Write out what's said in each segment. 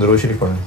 दुरूद शरीफ पढ़ें।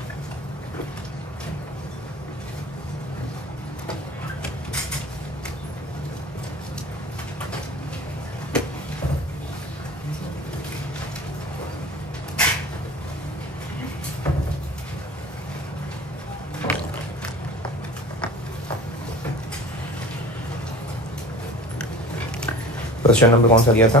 Question number कौन सा दिया था?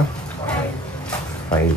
5।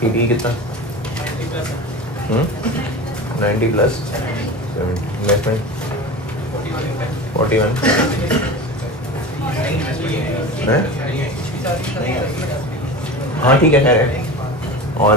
पीडी कितना? 90 प्लस 70 41 हाँ ठीक है, खैर है। और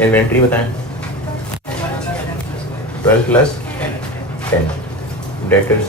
इन्वेंट्री बताएं। 12 प्लस 10, डेटर्स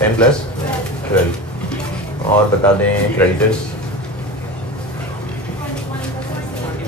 10 प्लस 12, और बता दें क्रेडिटर्स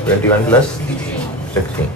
21 प्लस 16।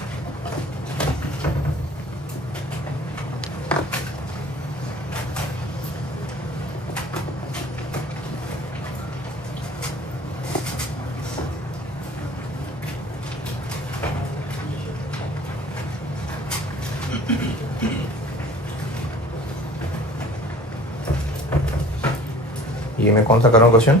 ये मैं कौन सा कर रहा हूँ क्वेश्चन?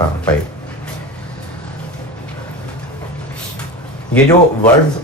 हाँ 5। ये जो वर्ड्स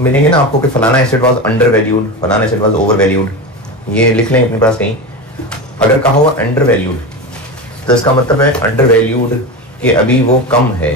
मिलेंगे ना आपको कि फलाना एसेट वाज अंडर वैल्यूड, फलाना एसेट वाज ओवर वैल्यूड, ये लिख लें अपने पास कहीं। अगर कहा हुआ अंडर वैल्यूड तो इसका मतलब है अंडर वैल्यूड कि अभी वो कम है,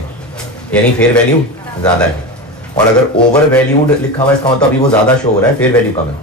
यानी फेयर वैल्यू ज़्यादा है। और अगर ओवर वैल्यूड लिखा हुआ इसका मतलब अभी वो ज़्यादा शो हो रहा है, फेयर वैल्यू कम है।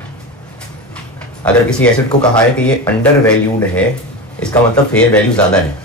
अगर किसी एसेट को कहा है कि ये अंडर वैल्यूड है, इसका मतलब फेयर वैल्यू ज़्यादा है।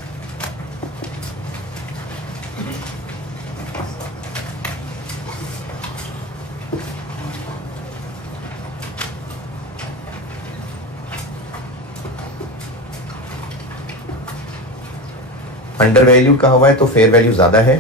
अंडर वैल्यू कहा हुआ है तो फेयर वैल्यू ज्यादा है,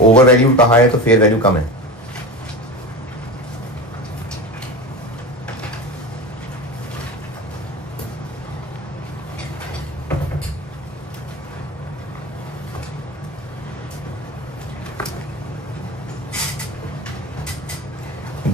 ओवर वैल्यू कहा है तो फेयर वैल्यू कम है।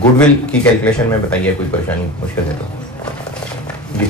गुडविल की कैलकुलेशन में बताइए, कोई परेशानी मुश्किल है तो जी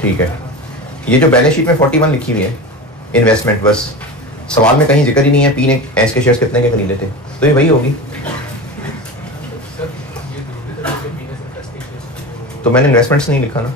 ठीक है। ये जो बैलेंस शीट में 41 लिखी हुई है इन्वेस्टमेंट, बस सवाल में कहीं जिक्र ही नहीं है पी ने एस के शेयर्स कितने के खरीदे थे, तो ये वही होगी। तो मैंने इन्वेस्टमेंट्स नहीं लिखा ना,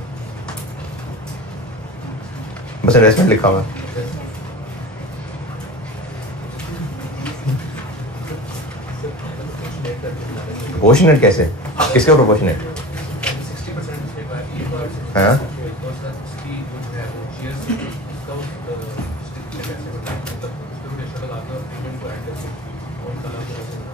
बस इन्वेस्टमेंट लिखा हुआ। प्रोपोर्शनेट कैसे? किसके प्रोपोर्शनेट? हाँ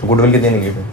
तो गुडविल कितनी निकली फिर?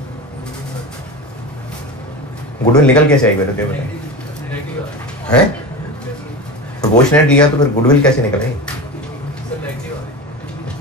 गुडविल निकल कैसे आई मेरे को बताएं? हैं? प्रोपोर्शनेट लिया तो फिर गुडविल कैसे निकल आई?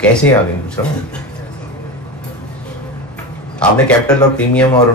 कैसे आ गई पूछ रहा हूँ। आपने कैपिटल और प्रीमियम और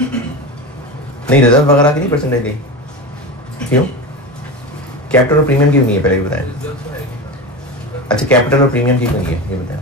नहीं रिजर्व वगैरह की नहीं परसेंटेज दी, क्यों? कैपिटल और प्रीमियम की नहीं है, पहले भी बताएं। अच्छा कैपिटल और प्रीमियम की क्यों नहीं है ये बताएं।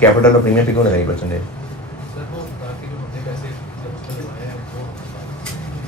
कैपिटल और प्रीमियम की क्यों लगाई परसेंटेज?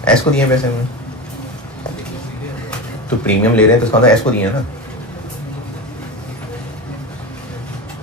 एस को दिए पैसे में तो प्रीमियम ले रहे हैं तो उसका एस को दिए ना,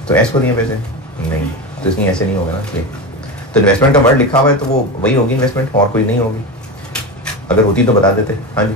तो एस को दिए पैसे नहीं, तो इसलिए ऐसे नहीं होगा ना। तो इन्वेस्टमेंट का वर्ड लिखा हुआ है तो वो वही होगी इन्वेस्टमेंट, और कोई नहीं होगी। अगर होती तो बता देते। हाँ जी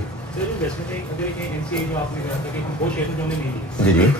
जी जी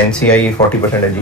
NCI 40% है जी।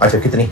अच्छा कितनी?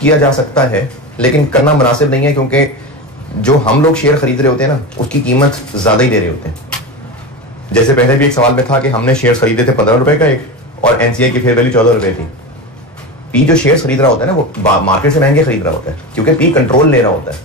किया जा सकता है लेकिन करना मुनासिब नहीं है, क्योंकि जो हम लोग शेयर खरीद रहे होते हैं ना उसकी कीमत ज़्यादा ही दे रहे होते हैं। जैसे पहले भी एक सवाल में था कि हमने शेयर खरीदे थे 15 रुपए का एक, और NCI की फेयर वैल्यू 14 रुपए थी। पी जो शेयर्स खरीद रहा होता है ना वो मार्केट से महंगे खरीद रहा होता है, क्योंकि पी कंट्रोल ले रहा होता है,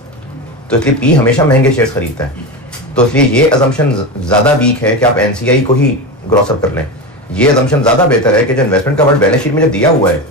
तो इसलिए पी हमेशा महंगे शेयर्स खरीदता है। तो इसलिए ये अजम्पशन ज्यादा वीक है कि आप एनसीआई को ही ग्रॉसअप कर लें। ये अजम्पशन ज्यादा बेहतर है कि जो इन्वेस्टमेंट का वर्ड बैलेंस शीट में जब दिया हुआ है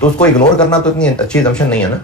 तो उसको इग्नोर करना तो इतनी अच्छी अजम्पशन नहीं है ना।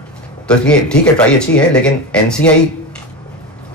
तो इसलिए ठीक है, ट्राई अच्छी है, लेकिन एनसीआई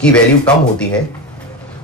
की वैल्यू कम होती है,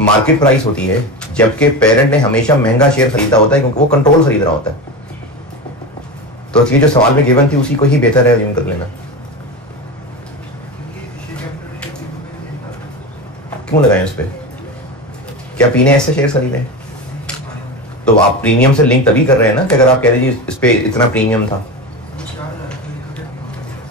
मार्केट प्राइस होती है, जबकि पेरेंट ने हमेशा महंगा शेयर खरीदा होता है क्योंकि वो कंट्रोल खरीद रहा होता है। तो इसलिए जो सवाल में गिवन थी उसी को ही बेहतर है अज्यूम कर लेना। क्यों लगाएं उस पर? क्या पी ने ऐसे शेयर खरीदे? तो आप प्रीमियम से लिंक तभी कर रहे हैं ना कि अगर आप कह रहे जी इस पे इतना प्रीमियम था,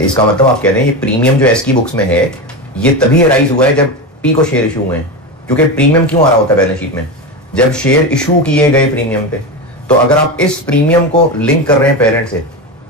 इसका मतलब आप कह रहे हैं ये प्रीमियम जो एस की बुक्स में है ये तभी अराइज हुआ है जब पी को शेयर इशू हुए हैं। क्योंकि प्रीमियम क्यों आ रहा होता है बैलेंस शीट में? जब शेयर इशू किए गए प्रीमियम पे। तो अगर आप इस प्रीमियम को लिंक कर रहे हैं पेरेंट से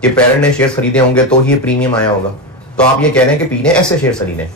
कि पेरेंट ने शेयर खरीदे होंगे तो ही प्रीमियम आया होगा, तो आप ये कह रहे हैं कि पी ने ऐसे शेयर खरीदे,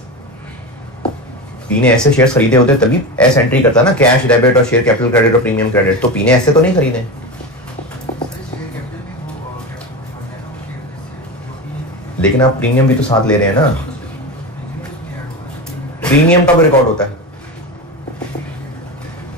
पी ने ऐसे शेयर खरीदे होते तभी एस एंट्री करता ना, कैश डेबिट और शेयर कैपिटल क्रेडिट और प्रीमियम क्रेडिट। तो पी ने ऐसे तो नहीं खरीदे। लेकिन आप प्रीमियम भी तो साथ ले रहे हैं ना। प्रीमियम कब रिकॉर्ड होता है?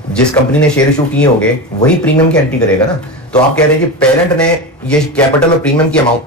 जिस कंपनी ने शेयर इशू किए होंगे वही प्रीमियम की एंट्री करेगा ना। तो आप कह रहे हैं कि पेरेंट ने ये कैपिटल और प्रीमियम की अमाउंट,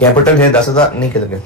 कैपिटल है 10,000, नहीं किधर गया,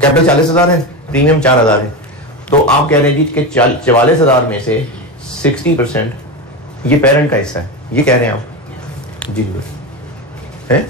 कैपिटल 40,000 है, प्रीमियम 4,000 है। तो आप कह रहे हैं जी कि 44,000 में से 60% ये पेरेंट का हिस्सा है, ये कह रहे हैं आप जी है।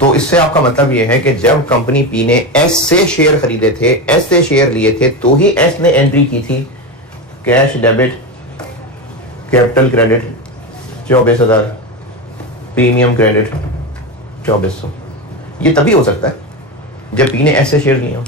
तो इससे आपका मतलब ये है कि जब कंपनी पी ने एस से शेयर खरीदे थे, एस से शेयर लिए थे, तो ही एस ने एंट्री की थी cash debit capital credit 24,000, premium credit 2400। ये तभी हो सकता है जब पी ने एस से शेयर लिए हो,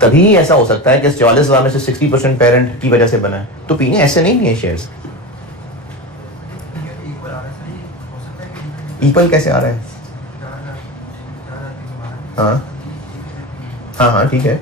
तभी ऐसा हो सकता है कि 44,000 में से 60% पेरेंट की वजह से बना है। तो पी ने ऐसे नहीं लिए शेयर्स। इक्वल कैसे आ रहा है? हाँ हाँ हाँ ठीक है।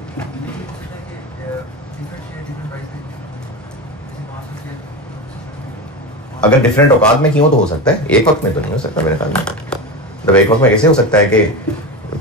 अगर डिफरेंट औकात में क्यों तो हो सकता है, एक वक्त में तो नहीं हो सकता मेरे ख्याल में। मतलब एक वक्त में कैसे हो सकता है कि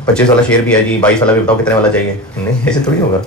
25 वाला शेयर भी है जी, 22 वाला भी बताओ कितने वाला चाहिए? नहीं, ऐसे थोड़ी होगा।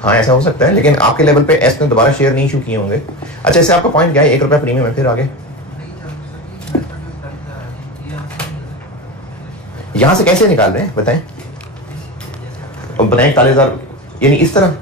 हाँ ऐसा हो सकता है, लेकिन आपके लेवल पे एस ने दोबारा शेयर नहीं इशू किए होंगे। अच्छा, इससे आपका पॉइंट क्या है? 1 रुपया प्रीमियम है, फिर आगे यहां से कैसे निकाल रहे हैं बताएं? और बनाए 41,000 यानी इस तरह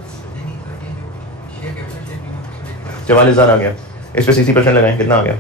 44,000 आ गया, इस पे 60% लगाएं, कितना आ गया?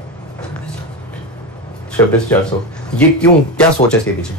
26,400। ये क्यों, क्या सोच है इसके पीछे?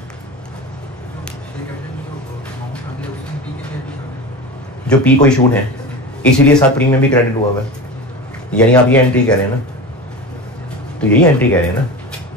जो पी को इशूड है इसीलिए साथ प्रीमियम भी क्रेडिट हुआ है, यानी आप ये एंट्री कह रहे हैं ना, तो यही एंट्री कह रहे हैं ना।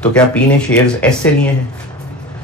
तो क्या पी ने शेयर्स एस से लिए हैं?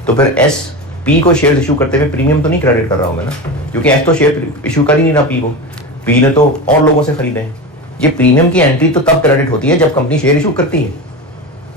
तो फिर एस पी को शेयर्स इशू करते हुए प्रीमियम तो नहीं क्रेडिट कर रहा होगा ना, क्योंकि एस तो शेयर इशू कर ही नहीं रहा पी को, पी ने तो और लोगों से खरीदे हैं। ये प्रीमियम की एंट्री तो तब क्रेडिट होती है जब कंपनी शेयर इशू करती है।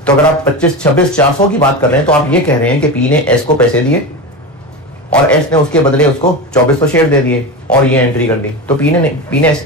तो अगर आप 26,400 की बात कर रहे हैं तो आप ये कह रहे हैं कि पी ने एस को पैसे दिए और एस ने उसके बदले उसको 2400 शेयर दे दिए और ये एंट्री कर दी। तो पी ने एस,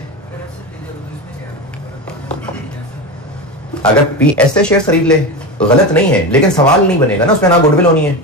अगर पी एस से शेयर खरीद ले गलत नहीं है, लेकिन सवाल नहीं बनेगा ना, उसमें ना गुडविल होनी है,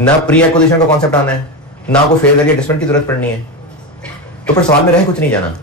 ना प्री एक्विजिशन का कॉन्सेप्ट आना है, ना कोई फेयर वैल्यू एडजस्टमेंट की जरूरत पड़नी है। तो फिर सवाल में रहे कुछ नहीं जाना।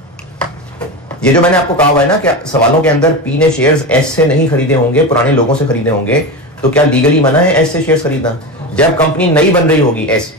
ये जो मैंने आपको कहा हुआ है ना कि सवालों के अंदर पी ने शेयर्स एस से नहीं खरीदे होंगे, पुराने लोगों से खरीदे होंगे, तो क्या लीगली मना है एस से शेयर्स खरीदना? जब कंपनी नई बन रही होगी एस,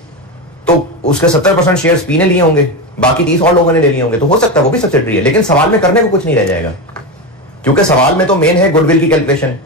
तो उसके 70% शेयर्स पी ने लिए होंगे, बाकी 30 और लोगों ने ले लिए होंगे, तो हो सकता है वो भी सब्सिडरी है, लेकिन सवाल में करने को कुछ नहीं रह जाएगा, क्योंकि सवाल में तो मेन है गुडविल की कैलकुलेशन,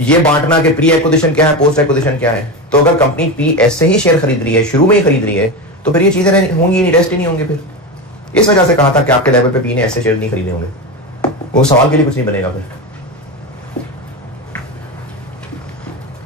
ये बांटना कि प्री एक्विजिशन क्या है, पोस्ट एक्विजिशन क्या है। तो अगर कंपनी पी एस से ही शेयर खरीद रही है, शुरू में ही खरीद रही है, तो फिर ये चीजें होंगी नहीं, रेस्ट ही नहीं होंगे। फिर इस वजह से कहा था कि आपके लेवल पे पी ने ऐसे शेयर नहीं खरीदे होंगे, वो सवाल के लिए कुछ नहीं बनेगा। फिर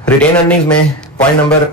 रिटेन अर्निंग्स में पॉइंट नंबर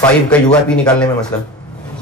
5 का यूआरपी निकालने में मतलब,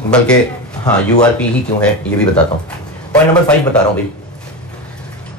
बल्कि हाँ यूआरपी ही क्यों है ये भी बताता हूं। पॉइंट नंबर 5 बता रहा हूं भाई।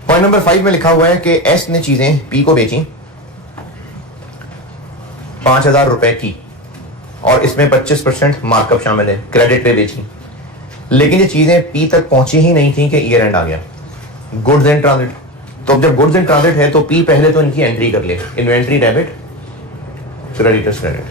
पॉइंट नंबर 5 में लिखा हुआ है कि एस ने चीजें पी को बेची 5,000 रुपए की, और इसमें 25% मार्कअप शामिल है, क्रेडिट पे बेची, लेकिन ये चीजें पी तक पहुंची ही नहीं थी कि ईयर एंड आ गया, गुड्स इन ट्रांजिट। तो अब जब गुड्स इन ट्रांजिट है तो पी पहले तो इनकी एंट्री कर ले, inventory debit creditors credit,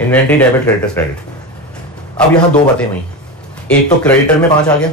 inventory debit creditors credit. अब यहां दो बातें हुई, एक तो क्रेडिटर में 5 आ गया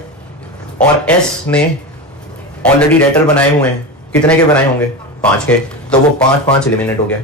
और एस ने ऑलरेडी डेटर बनाए हुए हैं, कितने के बनाए होंगे 5 के, तो वो 5 एलिमिनेट हो गया।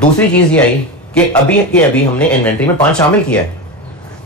दूसरी चीज ये आई कि अभी हमने इन्वेंट्री में 5 शामिल किया है,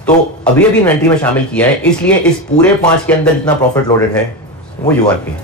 तो अभी इन्वेंट्री में शामिल किया है, इसलिए इस पूरे 5 के अंदर जितना प्रॉफिट लोडेड है वो यूआरपी है,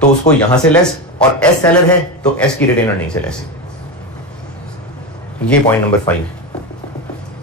तो उसको यहां से लेस, और एस सेलर है तो एस की रिटेन अर्निंग से लेस। ये पॉइंट नंबर 5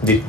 जी।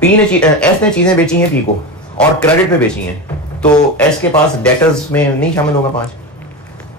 पी ने एस ने चीजें बेची हैं पी को और क्रेडिट पे बेची हैं, तो एस के पास डेटर्स में नहीं शामिल होगा 5।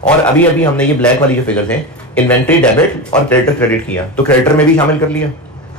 और अभी हमने ये ब्लैक वाली जो फिगर्स हैं, इन्वेंट्री डेबिट और क्रेडिटर क्रेडिट किया, तो क्रेडिटर में भी शामिल कर लिया,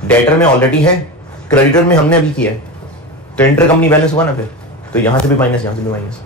डेटर में ऑलरेडी है, क्रेडिटर में हमने अभी किया है, तो इंटर कंपनी बैलेंस हुआ ना फिर, तो यहां से भी माइनस, यहां से भी माइनस।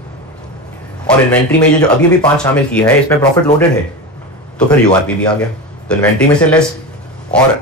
और इन्वेंट्री में ये जो अभी 5 शामिल किया है इसमें प्रॉफिट लोडेड है, तो फिर यूआरपी भी आ गया, तो इन्वेंट्री में से लेस, और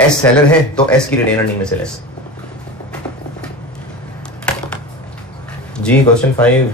एस सेलर है तो एस की रिटेन अर्निंग में से लेस। जी क्वेश्चन 5।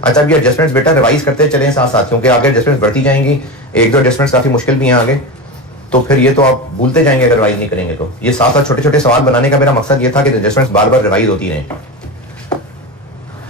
अच्छा, अब ये एडजस्टमेंट्स बेटा रिवाइज करते चलें साथ साथ, क्योंकि आगे एडजस्टमेंट्स बढ़ती जाएंगी, एक दो एडजस्टमेंट्स काफी मुश्किल भी हैं आगे, तो फिर ये तो आप भूलते जाएंगे अगर रिवाइज नहीं करेंगे। तो ये साथ साथ छोटे छोटे सवाल बनाने का मेरा मकसद ये था कि एडजस्टमेंट्स बार बार रिवाइज होती रहें।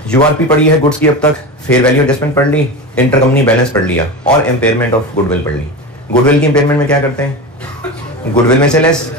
यूआरपी पढ़ी है गुड्स की अब तक, फेयर वैल्यू एडजस्टमेंट पढ़ ली, इंटर कंपनी बैलेंस पढ़ लिया, और इम्पेयरमेंट ऑफ गुडविल पढ़ ली। गुडविल की इम्पेयरमेंट में क्या करते हैं, गुडविल में से लेस,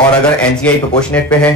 और अगर एनसीआई प्रोपोर्शनेट पे है,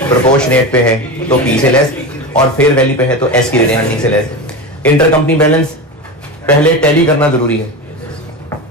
प्रोपोर्शनेट पे है तो पी से लेस, और फेयर वैल्यू पे है तो एस की रिटेन अर्निंग से लेस। इंटर कंपनी बैलेंस पहले टैली करना जरूरी है,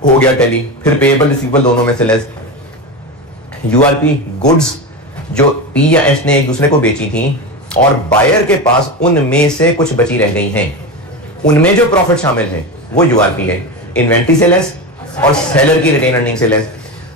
हो गया टैली, फिर पेएबल रिसीवेबल दोनों में से लेस। यूआरपी गुड्स जो पी या एस ने एक दूसरे को बेची थी और बायर के पास उनमें से कुछ बची रह गई हैं, उनमें जो प्रॉफिट शामिल है वो यूआरपी है, इन्वेंट्री से लेस और सेलर की रिटेन अर्निंग से less.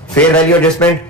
Fair value adjustment,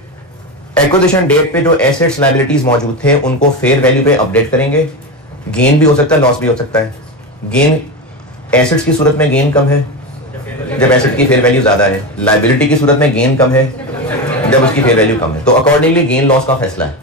acquisition date पे जो एसेट्स लायबिलिटीज मौजूद थे उनको फेयर वैल्यू पे अपडेट करेंगे, गेन भी हो सकता है, लॉस भी हो सकता है। गेन एसेट्स की सूरत में गेन कम है जब एसेट की फेयर वैल्यू ज्यादा है, लायबिलिटी की सूरत में गेन कम है जब उसकी फेयर वैल्यू कम है, तो अकॉर्डिंगली गेन लॉस का फैसला है।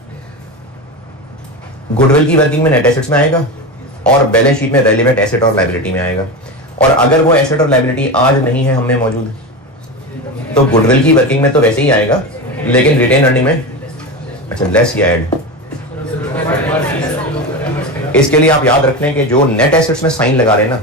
गुडविल की वर्किंग में नेट एसेट्स में आएगा और बैलेंस शीट में रेलिवेंट एसेट और लायबिलिटी में आएगा, और अगर वो एसेट और लायबिलिटी आज नहीं है हमें मौजूद, तो गुडविल की वर्किंग में तो वैसे ही आएगा, लेकिन रिटेन अर्निंग में अच्छा लेस या ऐड। इसके लिए आप याद रख लें कि जो नेट एसेट्स में साइन लगा रहे हैं ना,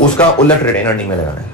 उसका उलट रिटेन अर्निंग में लगाना है।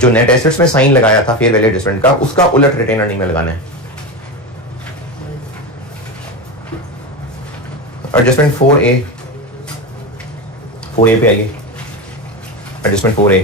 जो नेट एसेट्स में साइन लगाया था फेयर वैल्यू एडजस्टमेंट का, उसका उलट रिटेन अर्निंग में लगाना है। एडजस्टमेंट 4A पे आइए, एडजस्टमेंट 4A।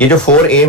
ये जो 4A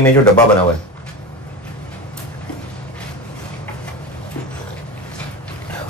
में जो डब्बा बना हुआ है,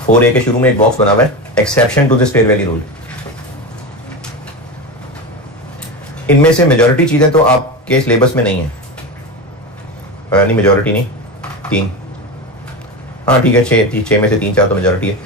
4A के शुरू में एक बॉक्स बना हुआ है, exception to this fair value rule. इनमें से मेजॉरिटी चीजें तो आपके सिलेबस में नहीं है, नहीं मेजॉरिटी नहीं, 3, हाँ ठीक है, 6 में से 3-4 तो मेजॉरिटी है।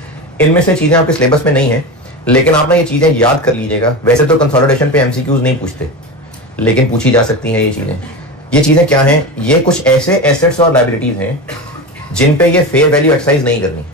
इनमें से चीजें आपके सिलेबस में नहीं है, लेकिन आप ना ये चीजें याद कर लीजिएगा। वैसे तो कंसोलिडेशन पे एमसीक्यूज नहीं पूछते, लेकिन पूछी जा सकती हैं ये चीजें। ये चीजें क्या हैं, ये कुछ ऐसे एसेट्स और लायबिलिटीज हैं जिन पे ये फेयर वैल्यू एक्सरसाइज नहीं करनी,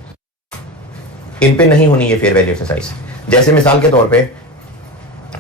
इन पे नहीं होनी ये फेयर वैल्यू एक्सरसाइज। जैसे मिसाल के तौर पे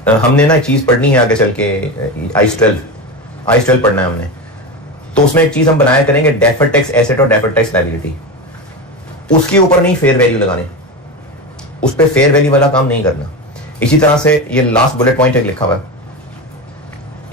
हमने ना एक चीज पढ़नी है आगे चल के, आइस 12 पढ़ना है हमने, तो उसमें एक चीज हम बनाया करेंगे, डेफर्ड टैक्स एसेट और डेफर्ड टैक्स लायबिलिटी। उसके ऊपर नहीं फेयर वैल्यू लगाने, उस पर फेयर वैल्यू वाला काम नहीं करना। इसी तरह से ये लास्ट बुलेट पॉइंट एक लिखा हुआ है,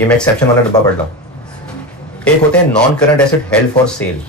ये मैं एक्सेप्शन वाला डब्बा पढ़ रहा हूं। एक होते हैं non current asset held for sale,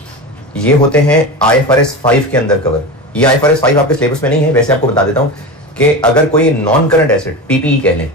ये होते हैं IFRS 5 के अंदर कवर। ये IFRS 5 आपके सिलेबस में नहीं है, वैसे आपको बता देता हूं कि अगर कोई नॉन करंट एसेट PPE कह लें,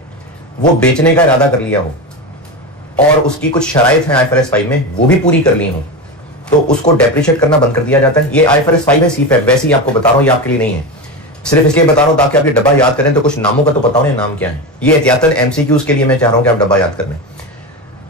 वो बेचने का इरादा कर लिया हो और उसकी कुछ शराइत है IFRS 5 में, वो भी पूरी कर ली हो, तो उसको डेप्रिशिएट करना बंद कर दिया जाता है। ये IFRS 5 है, CFAP, वैसे ही आपको बता रहा हूँ, ये आपके लिए नहीं है, सिर्फ इसलिए बता रहा हूँ ताकि आप ये डब्बा याद करें, तो कुछ नामों का तो पता हो नाम क्या है। ये एहतियातन MCQs के लिए मैं चाह रहा हूँ कि आप डब्बा याद कर लें।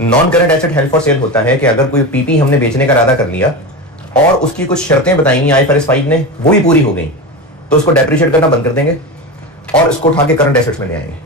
Non current asset held for sale होता है कि अगर कोई PP हमने बेचने का इरादा कर लिया और उसकी कुछ शर्तें बताई IFRS 5 ने, वो भी पूरी हो गई, तो उसको डेप्रिशिएट करना बंद कर देंगे और इसको उठा के करंट एसेट्स में ले आएंगे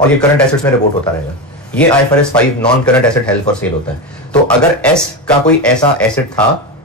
और ये करंट एसेट्स में रिपोर्ट होता रहेगा। ये IFRS 5 non current asset held for sale होता है। तो अगर S का कोई ऐसा एसेट था,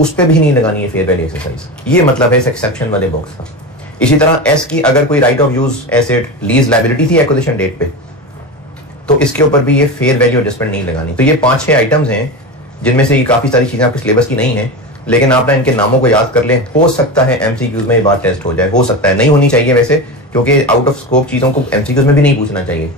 उस पर भी नहीं लगानी है फेयर वैल्यू एक्सरसाइज। ये मतलब है इस एक्सेप्शन वाले बॉक्स का। इसी तरह S की अगर कोई right of use asset, lease liability थी एक्विजिशन डेट पे, तो इसके ऊपर भी ये फेयर वैल्यू एडजस्टमेंट नहीं लगानी। तो ये 5-6 आइटम्स हैं जिनमें से ये काफी सारी चीजें आपके सिलेबस की नहीं है, लेकिन आप ना इनके नामों को याद कर लें। हो सकता है MCQs में ये बात टेस्ट हो जाए, हो सकता है, नहीं होनी चाहिए वैसे, क्योंकि आउट ऑफ स्कोप चीजों को MCQs में भी नहीं पूछना चाहिए,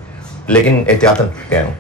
लेकिन एहतियातन कह रहा हूं।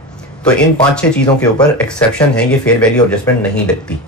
तो इन 5-6 चीजों के ऊपर एक्सेप्शन है, ये फेयर वैल्यू एडजस्टमेंट नहीं लगती।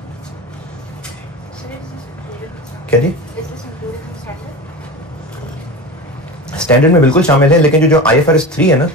क्या जी? स्टैंडर्ड में बिल्कुल शामिल है, लेकिन जो IFRS 3 है ना,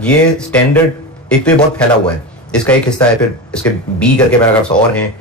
ये स्टैंडर्ड एक तो ये बहुत फैला हुआ है, इसका एक हिस्सा है, फिर इसके B करके पैराग्राफ्स और हैं,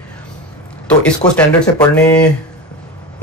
तो इसको स्टैंडर्ड से पढ़ने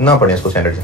ना पढ़े, इसको स्टैंडर्ड से।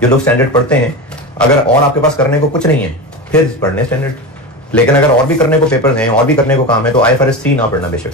जो लोग स्टैंडर्ड पढ़ते हैं, अगर और आपके पास करने को कुछ नहीं है फिर पढ़ने स्टैंडर्ड, लेकिन अगर और भी करने को पेपर्स हैं, और भी करने को काम है, तो IFRS 3 ना पढ़ना बेशक।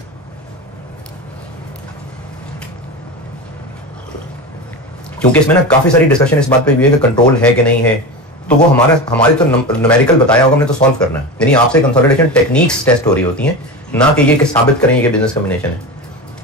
क्योंकि इसमें ना काफी सारी डिस्कशन इस बात पे भी है कि कंट्रोल है कि नहीं है, तो वो हमारे तो न्यूमेरिकल बताया होगा, हमने तो सॉल्व करना है। यानी आपसे कंसोलिडेशन टेक्निक्स टेस्ट हो रही होती हैं, ना कि ये कि साबित करें कि बिजनेस कॉम्बिनेशन है।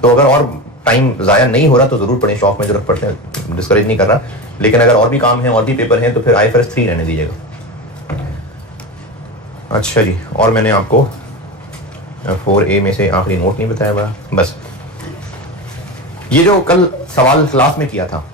तो अगर और टाइम जाया नहीं हो रहा तो जरूर पढ़ें, शौक में जरूरत पड़ते हैं, डिस्करेज नहीं कर रहा, लेकिन अगर और भी काम है, और भी पेपर हैं, तो फिर IFRS 3 रहने दीजिएगा। अच्छा जी, और मैंने आपको 4A में से आखिरी नोट नहीं बताया हुआ, बस ये जो कल सवाल क्लास में किया था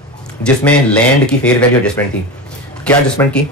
जिसमें लैंड की फेयर वैल्यू एडजस्टमेंट थी, क्या एडजस्टमेंट की,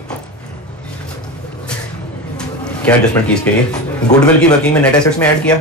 क्या एडजस्टमेंट की इसके लिए? गुडविल की वर्किंग में नेट एसेट्स में ऐड किया,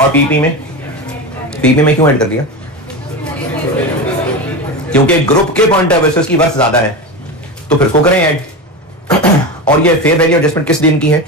और PP में क्यों ऐड कर दिया? क्योंकि ग्रुप के पॉइंट ऑफ व्यू की वर्थ ज्यादा है, तो फिर को करें ऐड। और ये फेयर वैल्यू एडजस्टमेंट किस दिन की है?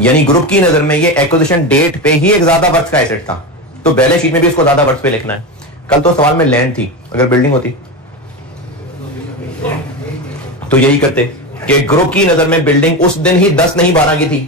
यानी ग्रुप की नजर में ये एक्विजिशन डेट पे ही एक ज्यादा वर्थ का एसेट था, तो बैलेंस शीट में भी इसको ज्यादा वर्थ पे लिखना है। कल तो सवाल में लैंड थी, अगर बिल्डिंग होती तो यही करते कि ग्रुप की नजर में बिल्डिंग उस दिन ही 10 नहीं 12 की थी,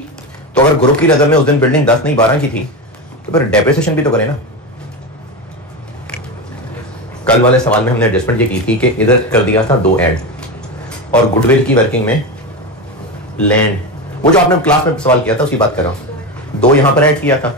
तो अगर ग्रुप की नजर में उस दिन बिल्डिंग 10 नहीं 12 की थी, तो फिर डेप्रिसिएशन भी तो करें ना। कल वाले सवाल में हमने एडजस्टमेंट ये की थी कि इधर कर दिया था 2 ऐड, और गुडविल की वर्किंग में लैंड, वो जो आपने क्लास में सवाल किया था उसकी बात कर रहा हूं, 2 यहां पर ऐड किया था।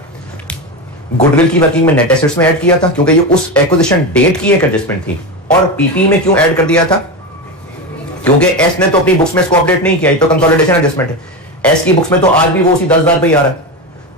गुडविल की वर्किंग में नेट एसेट्स में ऐड किया था, क्योंकि ये उस एक्विजिशन डेट की एक एडजस्टमेंट थी। और PP में क्यों ऐड कर दिया था? क्योंकि S ने तो अपनी बुक्स में इसको अपडेट नहीं किया, ये तो कंसोलिडेशन एडजस्टमेंट है। S की बुक्स में तो आज भी वो उसी 10,000 पे ही आ रहा है,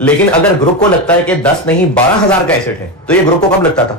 लेकिन अगर ग्रुप को लगता है कि 10 नहीं 12,000 का एसेट है, तो ये ग्रुप को कब लगता था?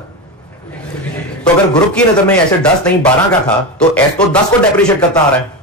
तो अगर ग्रुप की नजर में एसेट 10 नहीं 12 का था, तो S तो 10 को डेप्रिशिएट करता आ रहा है।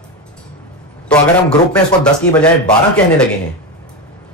तो अगर हम ग्रुप में इसको 10 की बजाय 12 कहने लगे हैं,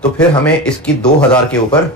तो फिर हमें इसकी 2,000 के ऊपर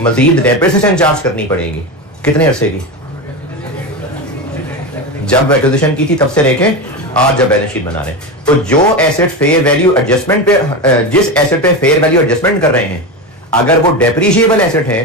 मजीद डेप्रिसिएशन चार्ज करनी पड़ेगी। कितने अरसे की? जब एक्विजिशन की थी तब से लेके आज जब बैलेंस शीट बना रहे हैं। तो जो एसेट फेयर वैल्यू एडजस्टमेंट पे, जिस एसेट पे फेयर वैल्यू एडजस्टमेंट कर रहे हैं, अगर वो डेप्रिशिएबल एसेट है,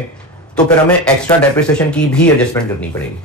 तो फिर हमें एक्स्ट्रा डेप्रिसिएशन की भी एडजस्टमेंट करनी पड़ेगी।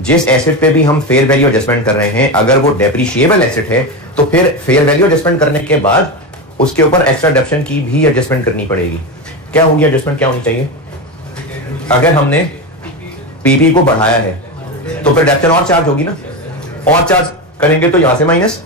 जिस एसेट पे भी हम फेयर वैल्यू एडजस्टमेंट कर रहे हैं, अगर वो डेप्रिशिएबल एसेट है, तो फिर फेयर वैल्यू एडजस्टमेंट करने के बाद उसके ऊपर एक्स्ट्रा डेप्शन की भी एडजस्टमेंट करनी पड़ेगी। क्या होगी एडजस्टमेंट, क्या होनी चाहिए? अगर हमने PP को बढ़ाया है तो फिर डेप्शन और चार्ज होगी ना, और चार्ज करेंगे तो यहां से माइनस,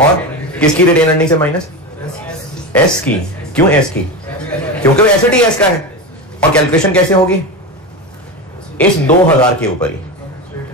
और किसकी रिटेन अर्निंग से माइनस? S की। क्यों S की? क्योंकि वो एसेट ही S का है। और कैलकुलेशन कैसे होगी? इस 2,000 के ऊपर ही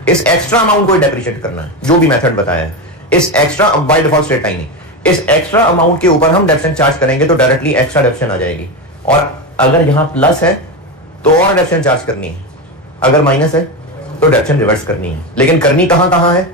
इस एक्स्ट्रा अमाउंट को डेप्रिशिएट करना है, जो भी मेथड बताया है। इस extra by default straight line, इस एक्स्ट्रा अमाउंट के ऊपर हम डेप्शन चार्ज करेंगे तो डायरेक्टली एक्स्ट्रा डेप्शन आ जाएगी। और अगर यहां प्लस है तो और डेप्शन चार्ज करनी है, अगर माइनस है तो डेप्शन रिवर्स करनी है। लेकिन करनी कहां कहां है?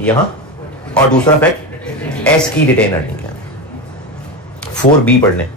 यहां। और दूसरा फैक्ट, S की रिटेन अर्निंग है। 4B पढ़ लें,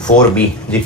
4B जी।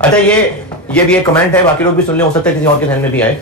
अच्छा, ये भी एक कमेंट है, बाकी लोग भी सुन ले, हो सकता है किसी और के ध्यान में भी आए।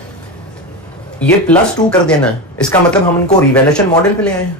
ये +2 कर देना है, इसका मतलब हम उनको रिवैल्यूएशन मॉडल पे ले आए हैं।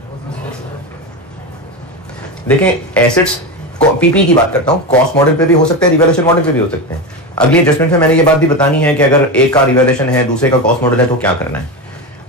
देखें एसेट्स पीपी की बात करता हूं, कॉस्ट मॉडल पे भी हो सकते हैं, रिवैल्यूएशन मॉडल पे भी हो सकते हैं। अगली एडजस्टमेंट में मैंने ये बात भी बतानी है कि अगर एक का रिवैल्यूएशन है दूसरे का कॉस्ट मॉडल है तो क्या करना है।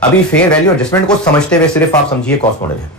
अभी फेयर वैल्यू एडजस्टमेंट को समझते हुए सिर्फ आप समझिए कॉस्ट मॉडल है,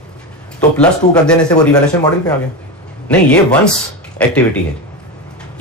तो +2 कर देने से वो रिवैल्यूएशन मॉडल पे आ गया। नहीं, ये वंस एक्टिविटी है,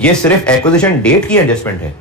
ये सिर्फ एक्विजिशन डेट की एडजस्टमेंट है।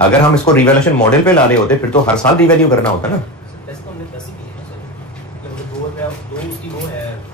अगर हम इसको रिवैल्यूएशन मॉडल पे ला रहे होते फिर तो हर साल रिवैल्यू करना होता ना।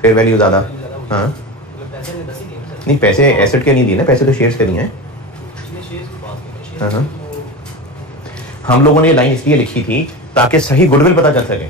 फेयर वैल्यू ज्यादा, हाँ नहीं पैसे एसेट के नहीं दिए ना, पैसे तो शेयर्स के लिए हैं। हाँ। हम लोगों ने ये लाइन इसलिए लिखी थी ताकि सही गुडविल पता चल सके।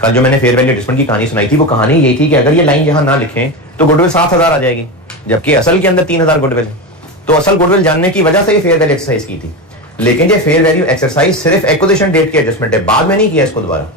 कल जो मैंने फेयर वैल्यू एडजस्टमेंट की कहानी सुनाई थी वो कहानी यही थी कि अगर ये लाइन यहाँ ना लिखें तो गुडविल 7,000 आ जाएगी, जबकि असल के अंदर 3,000 गुडविल है। तो असल गुडविल जानने की वजह से ये फेयर वैल्यू एक्सरसाइज की थी, लेकिन ये फेयर वैल्यू एक्सरसाइज सिर्फ एक्विजिशन डेट की एडजस्टमेंट है, बाद में नहीं किया इसको दोबारा।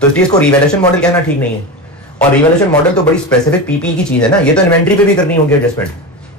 तो इसलिए इसको रिवैल्यूएशन मॉडल कहना ठीक नहीं है। और रिवैल्यूएशन मॉडल तो बड़ी स्पेसिफिक पीपी की चीज है ना, ये तो इन्वेंट्री पे भी करनी होगी एडजस्टमेंट,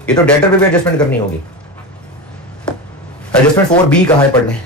ये तो डेटर पे भी एडजस्टमेंट करनी होगी। एडजस्टमेंट 4B कहा है पढ़ लें।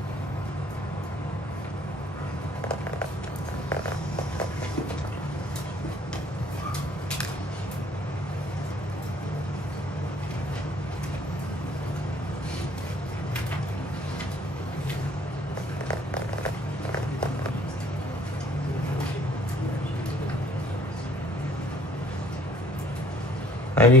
हाँ जी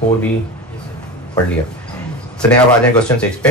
4B पढ़ लिया। चलिए अब आ जाए क्वेश्चन 6 पे।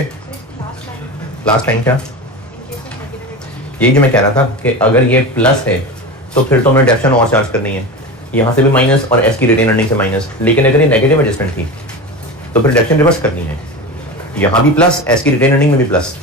लास्ट टाइम क्या, यही जो मैं कह रहा था कि अगर ये प्लस है तो फिर तो हमें डेप्शन और चार्ज करनी है, यहाँ से भी माइनस और एस की रिटेन अर्निंग से माइनस। लेकिन अगर ये नेगेटिव एडजस्टमेंट थी तो फिर डेप्शन रिवर्स करनी है, यहाँ भी प्लस, एस की रिटेन अर्निंग में भी प्लस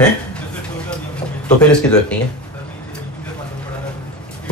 है, तो फिर इसकी जरूरत नहीं है,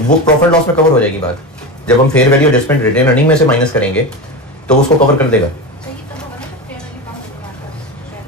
वो प्रॉफिट लॉस में कवर हो जाएगी बात। जब हम fair value adjustment retain earning में से माइनस करेंगे तो उसको कवर कर देगा।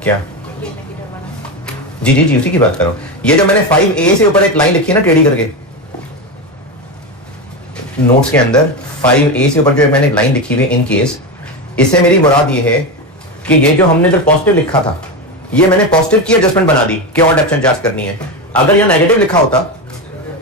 क्या जी जी जी उसी की बात कर रहा हूं। ये जो मैंने 5A से ऊपर एक लाइन लिखी है ना टेढ़ी करके, नोट्स के अंदर 5A से ऊपर जो मैंने एक लाइन लिखी हुई इन केस, इससे मेरी मुराद ये है कि ये जो हमने इधर पॉजिटिव लिखा था ये मैंने पॉजिटिव की एडजस्टमेंट बना दी कि और डेप्शन चार्ज करनी है। अगर यह नेगेटिव लिखा होता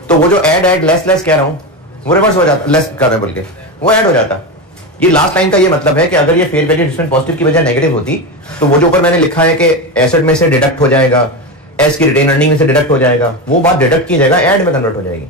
तो वो जो ऐड लेस कह रहा हूं वो रिवर्स हो जाता, लेस कर रहे बोल के वो ऐड हो जाता। ये लास्ट लाइन का ये मतलब है कि अगर ये फेयर वैल्यू एडजस्टमेंट पॉजिटिव की बजाय नेगेटिव होती तो वो जो ऊपर मैंने लिखा है कि एसेट में से डिडक्ट हो जाएगा, एस की रिटेन अर्निंग में से डिडक्ट हो जाएगा, वो बात डिडक्ट की जाएगा ऐड में कन्वर्ट हो जाएगी।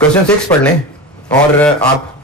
क्वेश्चन 6 पढ़ लें और आप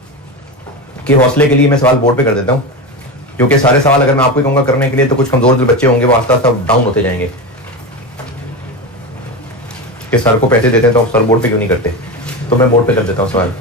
के हौसले के लिए मैं सवाल बोर्ड पे कर देता हूं, क्योंकि सारे सवाल अगर मैं आपको कहूंगा करने के लिए तो कुछ कमजोर दिल बच्चे होंगे वो आस्ता आस्ता डाउन होते जाएंगे कि सर को पैसे देते हैं तो सर बोर्ड पे क्यों नहीं करते, तो मैं बोर्ड पे कर देता हूं सवाल।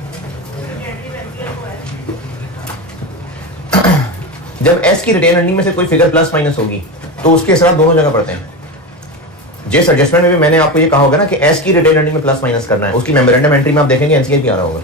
जब एस की रिटेन अर्निंग में से कोई फिगर प्लस माइनस होगी तो उसके असर दोनों जगह पड़ते हैं। जिस एडजस्टमेंट में भी मैंने आपको ये कहा होगा ना कि एस की रिटेन अर्निंग में प्लस माइनस करना है, उसकी मेमोरेंडम एंट्री में आप देखेंगे एनसीआई भी आ रहा होगा,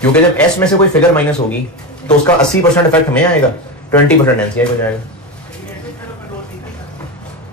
क्योंकि जब एस में से कोई फिगर माइनस होगी तो उसका 80% इफेक्ट हमें आएगा, 20% एनसीआई हो जाएगा।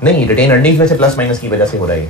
नहीं, रिटेन अर्निंग्स में से प्लस माइनस की वजह से हो रहा है।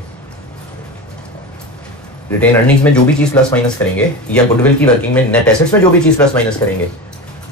रिटेन अर्निंग्स में जो भी चीज प्लस माइनस करेंगे या गुडविल की वर्किंग में नेट एसेट्स में जो भी चीज प्लस माइनस करेंगे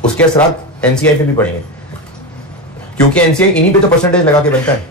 उसके असरात एनसीआई पे भी पड़ेंगे, क्योंकि एनसीआई इन्हीं पे तो परसेंटेज लगा के बनता है।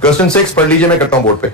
क्वेश्चन 6 पढ़ लीजिए, मैं करता हूं बोर्ड पे।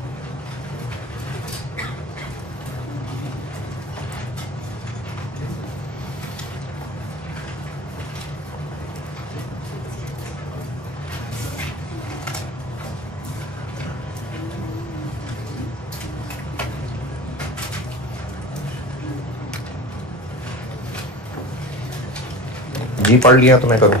जी पढ़ लिया तो मैं करूँ।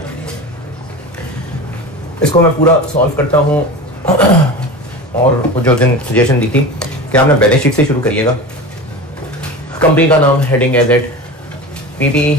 इसको मैं पूरा सॉल्व करता हूँ और जो दिन सजेशन दी थी कि आपने बैलेंस शीट से शुरू करिएगा। कंपनी का नाम, heading as at, PP,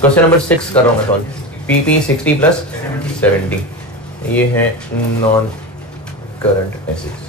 question number 6 कर रहा हूँ मैं सॉल्व। पीपी 60 प्लस 70, ये है नॉन करंट एसेट्स।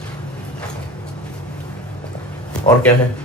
और क्या है?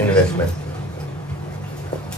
इन्वेस्टमेंट।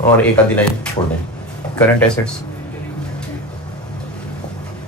और एक आधी लाइन छोड़ दें, करंट एसेट्स।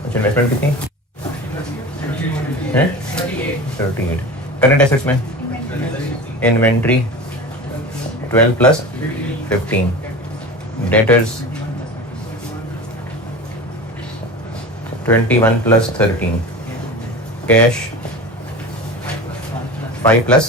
अच्छा, इन्वेस्टमेंट कितनी है? 38। करंट एसेट्स में inventory 12 plus 15, debtors 21 plus 13, cash 5 plus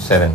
7।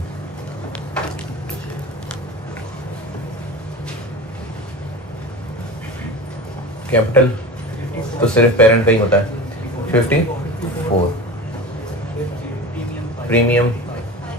Capital तो सिर्फ पेरेंट का ही होता है, 54। प्रीमियम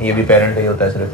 ये भी पेरेंट का ही होता है सिर्फ।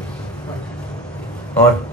और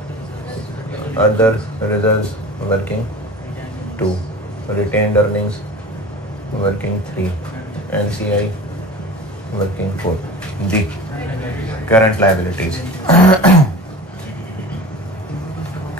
other reserves working 2, retained earnings working 3, NCI working 4। दी करंट लायबिलिटीज,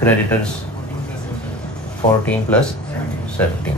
क्रेडिटर्स 14 प्लस 17।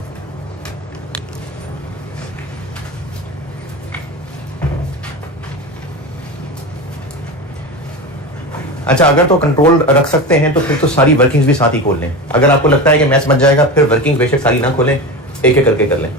अच्छा, अगर तो कंट्रोल रख सकते हैं तो फिर तो सारी वर्किंग्स भी साथ ही खोल लें। अगर आपको लगता है कि मैच बच जाएगा, फिर वर्किंग बेशक सारी ना खोलें, एक एक करके कर लें।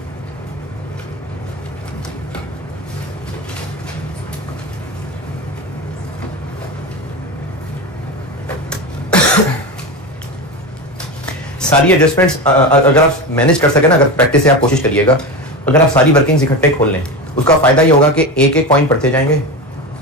सारी एडजस्टमेंट्स अगर आप मैनेज कर सके ना, अगर प्रैक्टिस से आप कोशिश करिएगा, अगर आप सारी वर्किंग्स इकट्ठे खोल लें, उसका फायदा ये होगा कि एक एक पॉइंट पढ़ते जाएंगे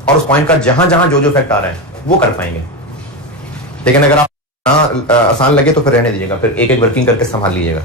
और उस पॉइंट का जहां जहां जो जो इफेक्ट आ रहा है वो कर पाएंगे। लेकिन अगर आप आसान लगे तो फिर रहने दीजिएगा, फिर एक एक वर्किंग करके संभाल लीजिएगा।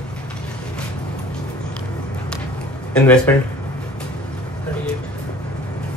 इन्वेस्टमेंट,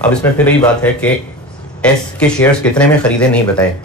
अब इसमें फिर यही बात है कि एस के शेयर्स कितने में खरीदे नहीं बताए,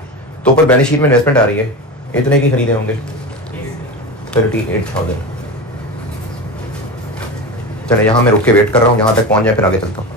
तो ऊपर बैलेंस शीट में इन्वेस्टमेंट आ रही है, इतने की खरीदे होंगे 38,000। चले, यहां मैं रुक के वेट कर रहा हूं, यहां तक पहुंच जाए फिर आगे चलता हूं।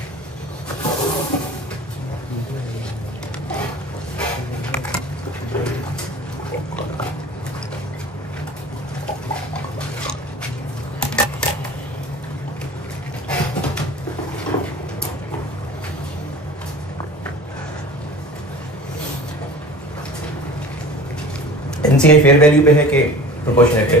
एनसीआई फेयर वैल्यू पे है कि प्रोपोर्शनेट है?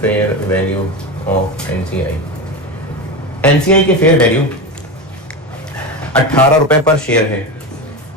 Fair value of NCI, NCI के फेयर वैल्यू 18 रुपए पर शेयर है,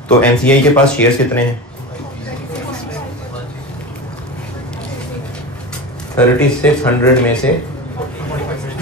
तो एनसीआई के पास शेयर्स कितने हैं? 3600 में से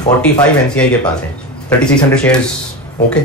45 एनसीआई के पास है, 3600 शेयर्स। ओके,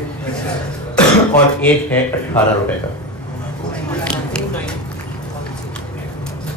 और एक है 18 रुपए का,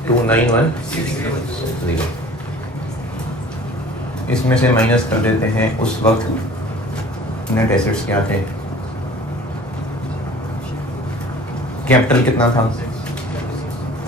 2910। इसमें से माइनस कर देते हैं उस वक्त नेट एसेट्स क्या थे। कैपिटल कितना था?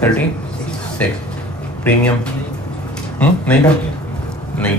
36। प्रीमियम नहीं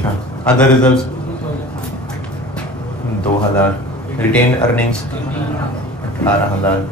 था। Other reserves 2000। Retain earnings 18,000।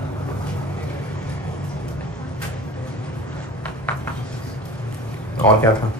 और क्या था?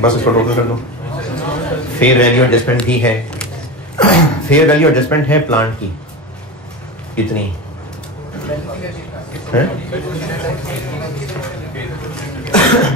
बस इसको टोटल कर दो। फेयर वैल्यू एडजस्टमेंट भी है। फेयर वैल्यू एडजस्टमेंट है प्लांट की कितनी है?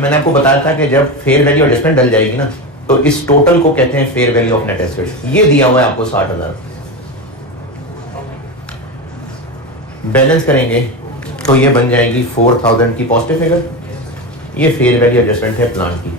मैंने आपको बताया था कि जब फेयर वैल्यू एडजस्टमेंट डल जाएगी ना तो इस टोटल को कहते हैं fair value of net assets. ये दिया हुआ है आपको 60,000। बैलेंस करेंगे तो ये बन जाएगी 4,000 की पॉजिटिव फिगर। ये फेयर वैल्यू एडजस्टमेंट है प्लांट की।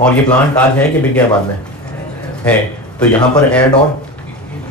और ये प्लांट आज है कि बिक गया बाद में है, तो यहां पर ऐड और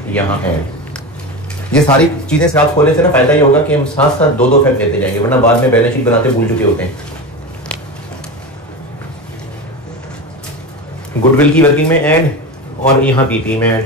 यहां ऐड। ये सारी चीजें साथ खोलने से ना फायदा ये होगा कि हम साथ साथ दो फैक्ट लेते जाएंगे, वरना बाद में बैलेंस शीट बनाते भूल चुके होते हैं। गुडविल की वर्किंग में ऐड और यहां पीपी में ऐड।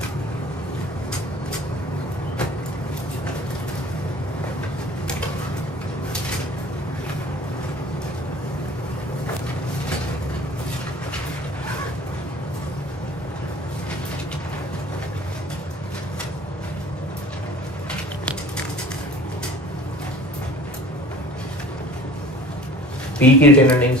पी की रिटेन अर्निंग्स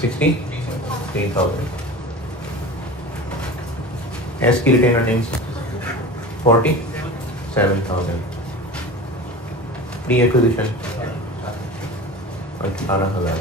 63,000। एस की retain earnings 47,000। Pre acquisition 18,000।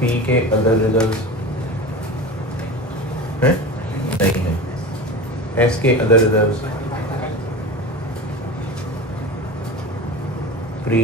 P के अदर रिजल्ट्स हैं? नहीं है। एस के अदर रिजल्ट्स प्री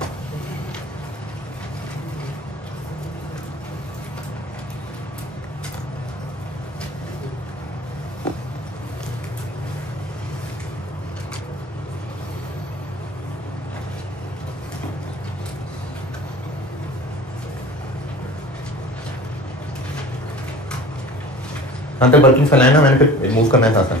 अंतर वर्किंग फैलाए ना, मैंने फिर मूव करना था सर।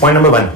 पॉइंट नंबर 1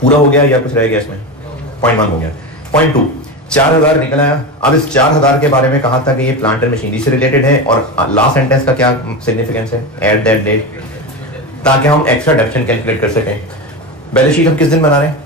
पूरा हो गया या कुछ रह गया इसमें? पॉइंट 1 हो गया। पॉइंट 2 4,000 निकल आया। अब इस 4,000 के बारे में कहा था कि ये प्लांट एंड मशीनरी से रिलेटेड है और लास्ट सेंटेंस का क्या सिग्निफिकेंस है? एट दैट डेट, ताकि हम एक्स्ट्रा डेप्शन कैलकुलेट कर सकें। बैलेंस शीट हम किस दिन बना रहे हैं?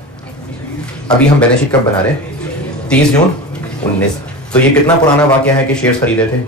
अभी हम बैलेंस शीट कब बना रहे हैं? 30 जून 19। तो ये कितना पुराना वाकया है कि शेयर्स खरीदे थे?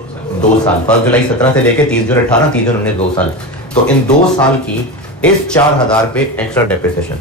2 साल। 1 जुलाई 17 से लेके 30 जून 18, 30 जून 19, 2 साल। तो इन 2 साल की इस 4,000 पे एक्स्ट्रा डेप्रिसिएशन।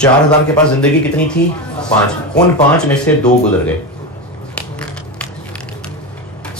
चार 4,000 के पास जिंदगी कितनी थी? 5। उन 5 में से 2 गुजर गए।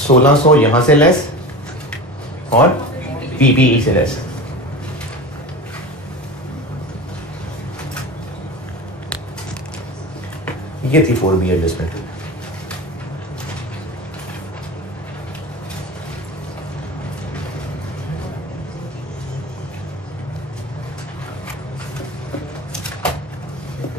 1,600 यहां से लेस और पीपीई से लेस। ये थी 4B एडजस्टमेंट।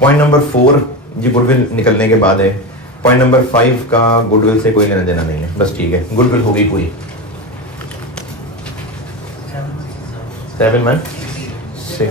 पॉइंट नंबर 4 ये गुडविल निकलने के बाद है। पॉइंट नंबर 5 का गुडविल से कोई लेना देना नहीं है, बस ठीक है, गुडविल हो गई पूरी। 716।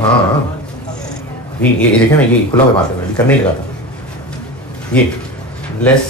हाँ ये देखें ना, ये खुला हुआ बात है, करने लगा था ये लेस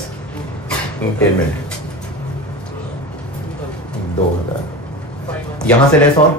इम्पेयरमेंट 2000, यहां से लेस और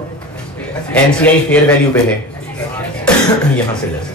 एनसीआई फेयर वैल्यू पे है, यहां से लेस।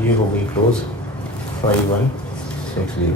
ये हो गई क्लोज 5160।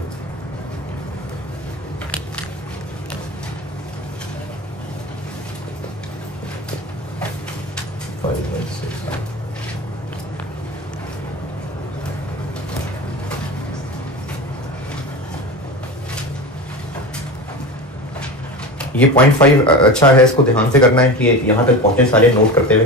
ये 0.5 अच्छा है, इसको ध्यान से करना है कि यहां तक पहुंचे सारे नोट करते हुए,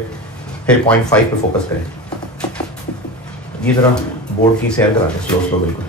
फिर 0.5 पे फोकस करें। ये जरा बोर्ड की सैर करा दें स्लो स्लो बिल्कुल।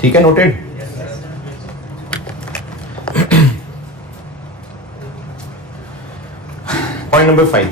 ठीक है, noted. Point number 5,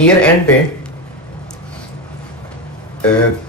year and पे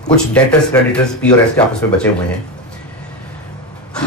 कुछ डेटर्स क्रेडिटर्स पी और एस के आपस में बचे हुए हैं।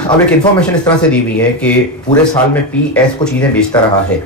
अब एक इंफॉर्मेशन इस तरह से दी हुई है कि पूरे साल में पी एस को चीजें बेचता रहा है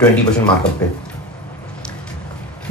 20% मार्कअप पे।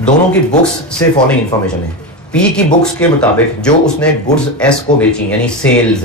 दोनों की बुक्स से फॉलोइंग इंफॉर्मेशन है। पी की बुक्स के मुताबिक जो उसने गुड्स एस को बेची यानी सेल्स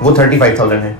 वो 35,000 है,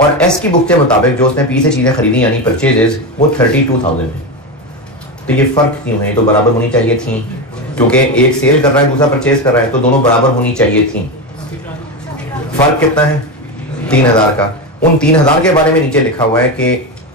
और एस की बुक के मुताबिक जो उसने पी से चीजें खरीदी यानी परचेजेस वो 32,000 है। तो ये फर्क क्यों है? तो बराबर होनी चाहिए थी, क्योंकि एक सेल कर रहा है दूसरा परचेज कर रहा है, तो दोनों बराबर होनी चाहिए थी। फर्क कितना है? 3,000 का। उन 3,000 के बारे में नीचे लिखा हुआ है कि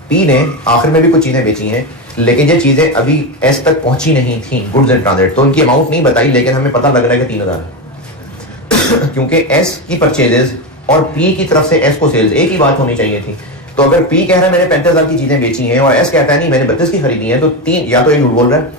पी ने आखिर में भी कुछ चीजें बेची हैं, लेकिन ये चीजें अभी एस तक पहुंची नहीं थी, गुड्स एंड ट्रांजिट। तो उनकी अमाउंट नहीं बताई, लेकिन हमें पता लग रहा है कि 3,000 है। क्योंकि एस की परचेजेस और पी की तरफ से एस को सेल्स एक ही बात होनी चाहिए थी। तो अगर पी कह रहा है मैंने 35,000 की चीजें बेची हैं और एस कहता है नहीं मैंने 32 की खरीदी है, तो तीन या तो एक झूठ बोल रहा है,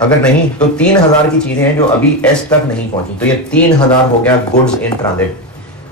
अगर नहीं तो 3,000 की चीजें हैं जो अभी एस तक नहीं पहुंची। तो ये 3,000 हो गया गुड्स इन ट्रांजिट।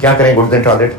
क्या करें goods in transit?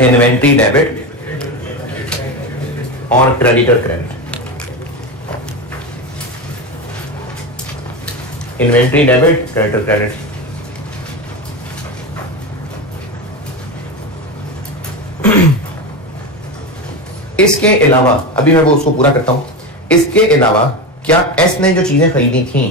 Inventory debit और creditor credit. Inventory debit, creditor credit. इसके अलावा अभी मैं वो उसको पूरा करता हूं। इसके अलावा क्या एस ने जो चीजें खरीदी थी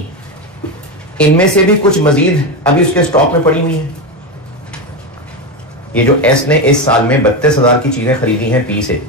इनमें से भी कुछ मजीद अभी उसके स्टॉक में पड़ी हुई हैं? ये जो एस ने इस साल में 32,000 की चीजें खरीदी हैं पी से,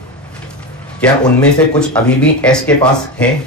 क्या उनमें से कुछ अभी भी एस के पास हैं?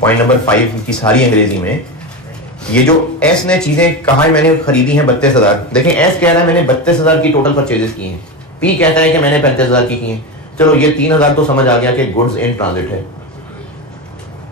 पॉइंट नंबर 5 की सारी अंग्रेजी में ये जो एस ने चीजें कहा है मैंने खरीदी हैं 32,000, देखें एस कह रहा है मैंने 32,000 की टोटल परचेजेस की हैं, पी कहता है कि मैंने 35,000 की हैं। चलो ये 3,000 तो समझ आ गया कि गुड्स इन ट्रांजिट है।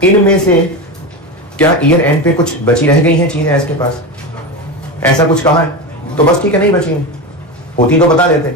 इनमें से क्या ईयर एंड पे कुछ बची रह गई हैं चीजें एस के पास? ऐसा कुछ कहा है? तो बस ठीक है, नहीं बची होती तो बता देते।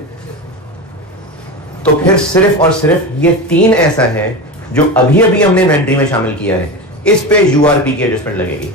तो फिर सिर्फ और सिर्फ ये 3 ऐसा है जो अभी अभी हमने इन्वेंट्री में शामिल किया है, इस पे यूआरपी की एडजस्टमेंट लगेगी।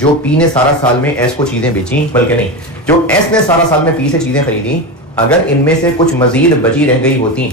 जो पी ने सारा साल में एस को चीजें बेची, बल्कि नहीं, जो एस ने सारा साल में पी से चीजें खरीदी, अगर इनमें से कुछ मजीद बची रह गई होती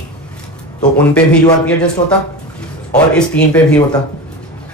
तो उन पे भी यूआरपी एडजस्ट होता और इस 3 पे भी होता।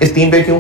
इस 3 पे क्यों?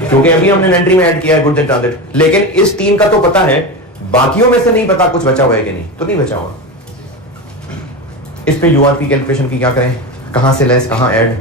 क्योंकि अभी हमने इन्वेंटरी में ऐड किया है गुड्स एंड ट्रांजिट, लेकिन इस 3 का तो पता है, बाकियों में से नहीं पता कुछ बचा हुआ है कि नहीं, तो नहीं बचा हुआ। इस पे यूआरपी कैलकुलेशन की क्या करें? कहां से लेस, कहां ऐड?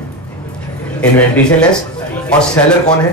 इन्वेंटरी से लेस, और सेलर कौन है?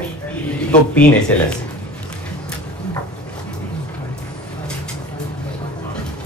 तो पी में से लेस।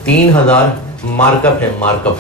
3000 मार्कअप है, मार्कअप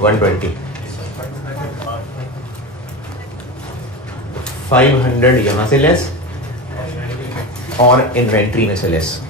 120, 500 यहां से लेस और इन्वेंट्री में से लेस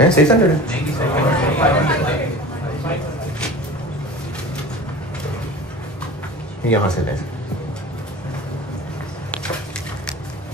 है। 600 है। यहां से लेस,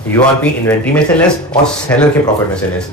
यूआरपी इन्वेंट्री में से लेस और सेलर के प्रॉफिट में से लेस।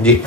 जी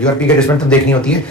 यूआरपी की एडजस्टमेंट तो देखनी होती है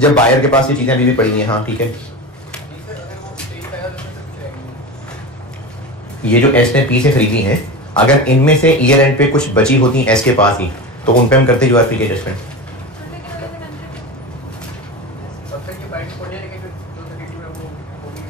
जब बायर के पास ये चीजें अभी भी पड़ी हैं। हाँ ठीक है, ये जो एस ने पी से खरीदी है, अगर इनमें से ईयर एंड पे कुछ बची होती एस के पास ही, तो उन पे हम करते यूआरपी की एडजस्टमेंट।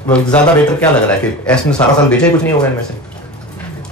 ज्यादा बेहतर क्या लग रहा है कि एस ने सारा साल बेचा ही कुछ नहीं होगा इनमें से,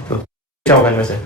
तो क्या होगा इनमें से?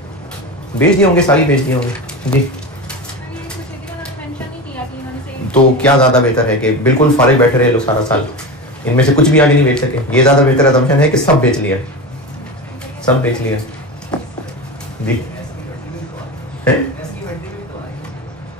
बेच दिए होंगे, सारी बेच दिए होंगे। जी तो क्या ज्यादा बेहतर है कि बिल्कुल फारिग बैठे रहे लोग सारा साल, इनमें से कुछ भी आगे नहीं बेच सके? ये ज्यादा बेहतर असम्पशन है कि सब बेच लिया, सब बेच लिया। जी है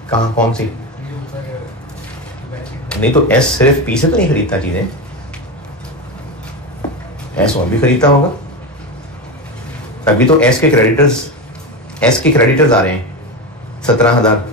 कहाँ, कौन सी? नहीं तो एस सिर्फ पी से तो नहीं खरीदता चीजें, एस और भी खरीदता होगा। अभी तो एस के क्रेडिटर्स आ रहे हैं 17,000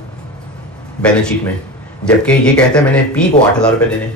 बैलेंस शीट में, जबकि ये कहता है मैंने पी को 8,000 रुपए देने,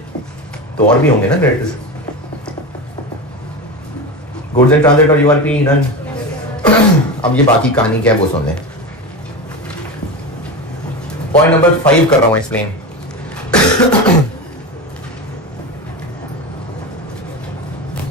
तो और भी होंगे ना क्रेडिटर्स। गुड्स एंड ट्रांजिट और यूआरपी डन। अब ये बाकी कहानी क्या है वो सुन लें। पॉइंट नंबर 5 कर रहा हूं एक्सप्लेन।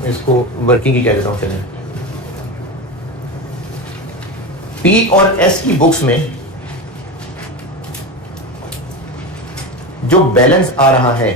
इसको वर्किंग की कह देता हूं। चलें, पी और एस की बुक्स में जो बैलेंस आ रहा है,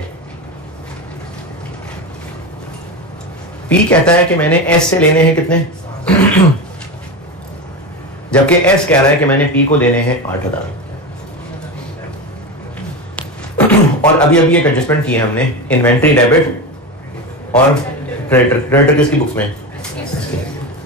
पी कहता है कि मैंने एस से लेने हैं कितने, जबकि एस कह रहा है कि मैंने पी को देने हैं 8,000। और अभी एक एडजस्टमेंट की है हमने, इन्वेंट्री डेबिट और क्रेडिटर किसकी बुक्स में?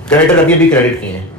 क्रेडिटर अभी क्रेडिट किए हैं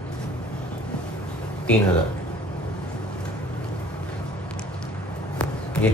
3,000। ये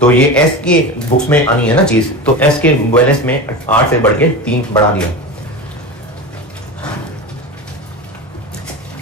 तो ये एस की बुक्स में आनी है ना चीज, तो एस के बैलेंस में 8 से बढ़ के 3 बढ़ा दिया।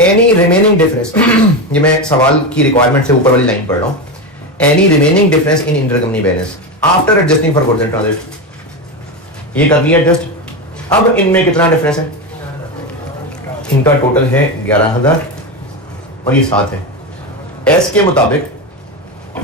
एनी रिमेनिंग डिफरेंस, ये मैं सवाल की रिक्वायरमेंट से ऊपर वाली लाइन पढ़ रहा हूं। Any remaining difference in intercompany balance after adjusting for goods and transit, ये कर दिया एडजस्ट। अब इनमें कितना डिफरेंस है? इनका टोटल है 11,000 और ये 7 है। एस के मुताबिक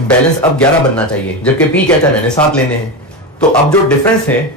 बैलेंस अब 11 बनना चाहिए, जबकि पी कहता है मैंने 7 लेने हैं। तो अब जो डिफरेंस है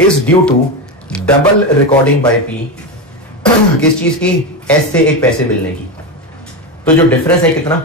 is due to double recording by P. किस चीज की? एस से एक पैसे मिलने की। तो जो डिफरेंस है कितना?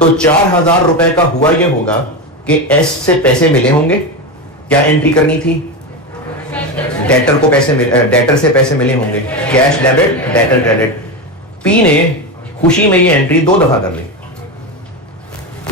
तो 4,000 रुपए का हुआ ये होगा कि एस से पैसे मिले होंगे। क्या एंट्री करनी थी? डेटर को पैसे डेटर से पैसे मिले होंगे, cash debit debtor credit. P ने खुशी में ये एंट्री 2 दफा कर ली।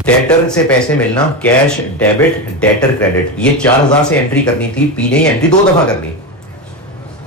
डेटर से पैसे मिलना, कैश डेबिट डेटर क्रेडिट, ये 4,000 से एंट्री करनी थी, पी ने ये एंट्री 2 दफा कर ली।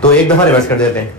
तो एक दफा रिवर्स कर देते हैं।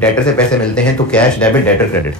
डेटर से पैसे मिलते हैं तो कैश डेबिट डेटर क्रेडिट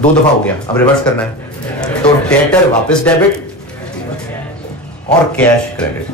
2 दफा हो गया, अब रिवर्स करना है। तो डेटर वापस डेबिट और कैश क्रेडिट।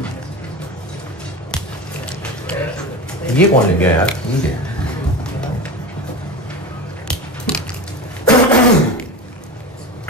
ये कौन लिख गया यार?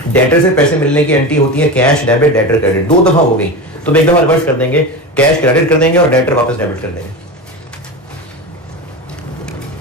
डेटर से पैसे मिलने की एंट्री होती है कैश डेबिट डेटर क्रेडिट, 2 दफा हो गई, तो एक दफा रिवर्स कर देंगे, कैश क्रेडिट कर देंगे और डेटर वापस डेबिट कर देंगे।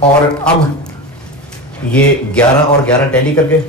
और अब ये 11 और 11 टैली कर गए,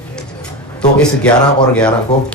तो इस 11 और 11 को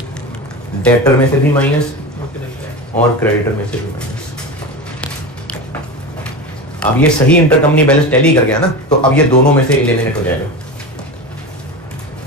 डेटर में से भी माइनस और क्रेडिटर में से भी माइनस। अब ये सही इंटरकंपनी बैलेंस टैली कर गया ना, तो अब ये दोनों में से एलिमिनेट हो जाएगा।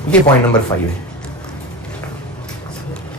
ये पॉइंट नंबर 5 है।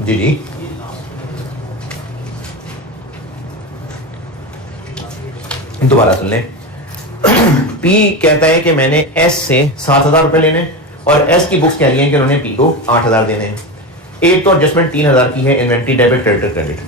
जी जी, दोबारा सुन लें। पी कहता है कि मैंने एस से 7,000 रुपए लेने और एस की बुक्स कह रही हैं कि उन्होंने पी को 8,000 देने हैं। एक तो एडजस्टमेंट 3,000 की है, इन्वेंट्री डेबिट क्रेडिट।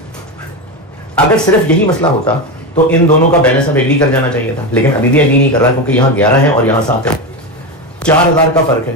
अगर सिर्फ यही मसला होता तो इन दोनों का बैलेंस अब एग्री कर जाना चाहिए था, लेकिन अभी भी एग्री नहीं कर रहा क्योंकि यहाँ 11 है और यहाँ 7 है, 4,000 का फर्क है।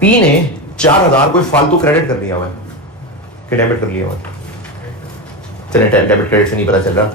पी ने 4,000 कोई फालतू क्रेडिट कर दिया हुआ है कि डेबिट कर लिया हुआ है, चले डेबिट क्रेडिट से नहीं पता चल रहा।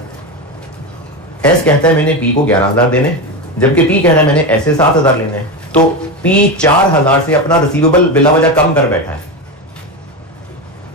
एस कहता है मैंने पी को 11,000 देने, जबकि पी कह रहा है मैंने ऐसे 7,000 लेने हैं। तो पी 4,000 से अपना रिसीवेबल बिला वजह कम कर बैठा है,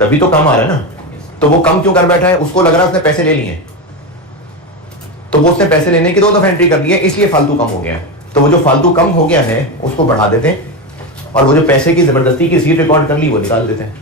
तभी तो कम आ रहा है ना। तो वो कम क्यों कर बैठा है? उसको लग रहा है उसने पैसे ले लिए, तो वो उसने पैसे लेने की 2 दफा एंट्री कर दी है, इसलिए फालतू कम हो गया है। तो वो जो फालतू कम हो गया है उसको बढ़ा देते हैं और वो जो पैसे की जबरदस्ती की रसीद रिकॉर्ड कर ली वो निकाल देते हैं।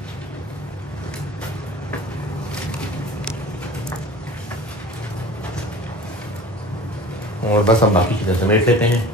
और बस हम बाकी चीज़ें समेट लेते हैं।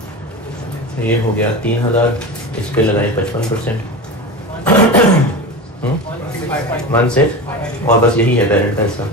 ये हो गया 3,000, इस पे लगाए 55%, 1 से, और बस यही है डायरेक्ट का हिस्सा।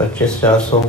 पच्चीस 400,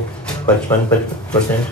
55%,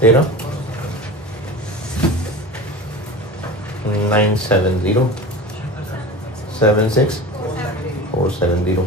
13, 970, 76, 470।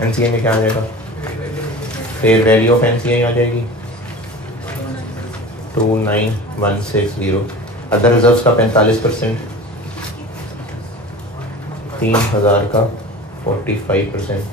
एनसीए में क्या आ जाएगा? फेयर वैल्यू ऑफ एनसीए आ जाएगी 29,160। अदर रिजर्व्स का 45%, 3,000 का 45%,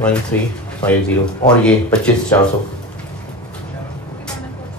1350, और ये 25,400,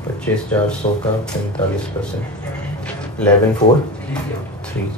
25,400 का 45%, 11,430,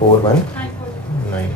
4,1,940।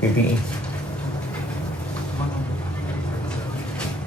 PPE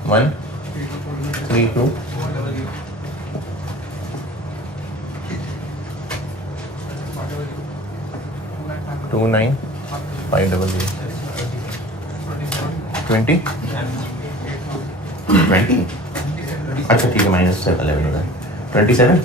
1,3,2, 29,500, 20, 20, अच्छा ठीक है, -11 होगा, 27,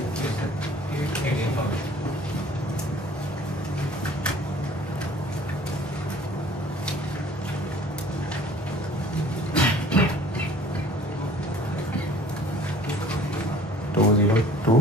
202,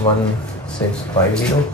1650,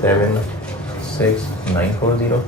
76940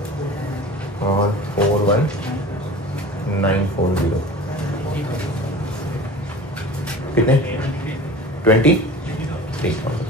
और 41940। कितने? 23,000।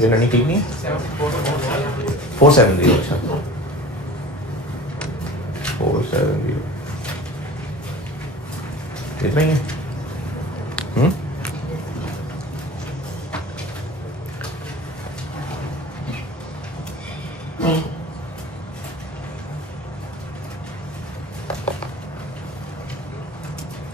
रनिंग ठीक नहीं है? 470, अच्छा 470 कितना ही है?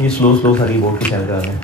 ये स्लो सारी बोर्ड की चल रहा है।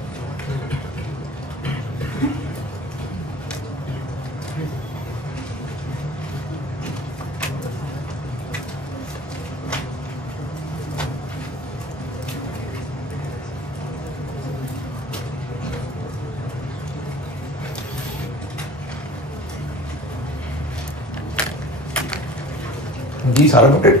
जी सारा नोटेड।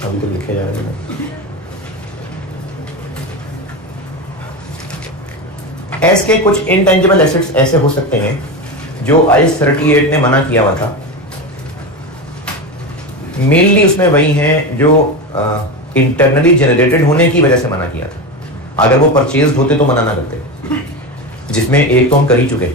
अभी तो लिखे जा रहे हैं। एस के कुछ इनटेंजिबल एसेट्स ऐसे हो सकते हैं जो IAS 38 ने मना किया हुआ था। मेनली उसमें वही हैं जो इंटरनली जनरेटेड होने की वजह से मना किया था। अगर वो परचेज होते तो मना ना करते। जिसमें एक तो हम कर ही चुके,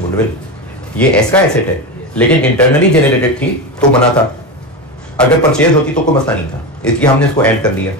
गुडविल, ये एस का एसेट है लेकिन इंटरनली जनरेटेड थी तो मना था। अगर परचेज होती तो कोई मसला नहीं था, इसलिए हमने इसको ऐड कर दिया।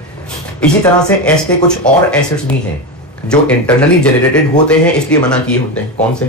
इसी तरह से एस के कुछ और एसेट्स भी हैं जो इंटरनली जनरेटेड होते हैं इसलिए मना किए होते हैं। कौन से?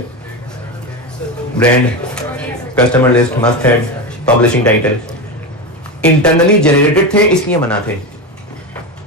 Brand, customer list, must head, publishing title. Internally generated थे इसलिए मना थे।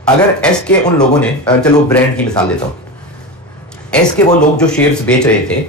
अगर एस के उन लोगों ने, चलो ब्रांड की मिसाल देता हूं, एस के वो लोग जो शेयर्स बेच रहे थे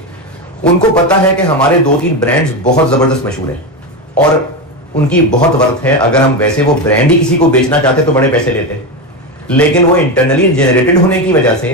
उनको पता है कि हमारे 2-3 ब्रांड्स बहुत जबरदस्त मशहूर हैं और उनकी बहुत वर्थ है। अगर हम वैसे वो ब्रांड ही किसी को बेचना चाहते तो बड़े पैसे लेते, लेकिन वो इंटरनली जनरेटेड होने की वजह से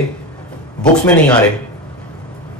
बुक्स में नहीं आ रहे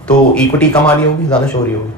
तो इक्विटी कम आ रही होगी, ज्यादा शो हो रही होगी।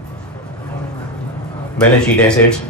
Balance sheet, assets,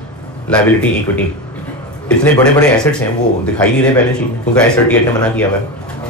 liability, equity, इतने बड़े बड़े एसेट्स हैं वो दिखाई नहीं रहे बैलेंस शीट में क्योंकि IAS 38 ने मना किया हुआ है,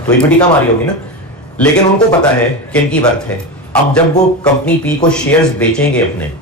तो इक्विटी कम आ रही होगी ना। लेकिन उनको पता है कि इनकी वर्थ है। अब जब वो कंपनी पी को शेयर्स बेचेंगे अपने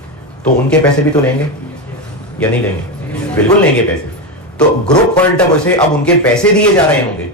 तो उनके पैसे भी तो लेंगे या नहीं लेंगे? बिल्कुल लेंगे पैसे। तो ग्रुप पॉइंट ऑफ व्यू से अब उनके पैसे दिए जा रहे होंगे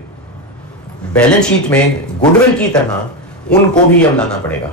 बैलेंस शीट में गुडविल की तरह, उनको भी अब लाना पड़ेगा।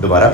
दोबारा,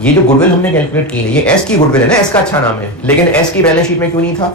ये जो गुडविल हमने कैलकुलेट की है ये एस की गुडविल है ना, एस का अच्छा नाम है, लेकिन एस की बैलेंस शीट में क्यों नहीं था?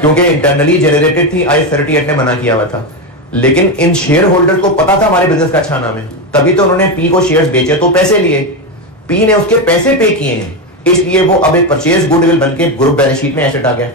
क्योंकि इंटरनली जनरेटेड थी, IAS 38 ने मना किया हुआ था। लेकिन इन शेयर होल्डर्स को पता था हमारे बिजनेस का अच्छा नाम है, तभी तो उन्होंने पी को शेयर्स बेचे तो पैसे लिए, पी ने उसके पैसे पे किए हैं, इसलिए वो अब एक परचेज गुडविल बनके ग्रुप बैलेंस शीट में एसेट आ गया।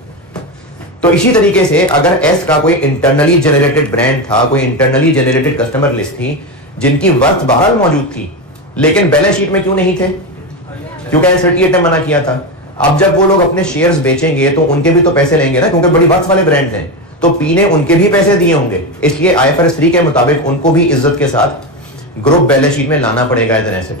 तो इसी तरीके से अगर एस का कोई इंटरनली जनरेटेड ब्रांड था, कोई इंटरनली जनरेटेड कस्टमर लिस्ट थी जिनकी वर्थ बाहर मौजूद थी लेकिन बैलेंस शीट में क्यों नहीं थे? क्योंकि IAS 38 ने मना किया था। अब जब वो लोग अपने शेयर्स बेचेंगे तो उनके भी तो पैसे लेंगे ना, क्योंकि बड़ी वर्थ वाले ब्रांड्स हैं, तो पी ने उनके भी पैसे दिए होंगे, इसलिए IFRS 3 के मुताबिक उनको भी इज्जत के साथ ग्रुप बैलेंस शीट में लाना पड़ेगा एज एन एसेट।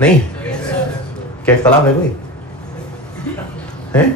नहीं क्या इख्तलाफ है कोई? है?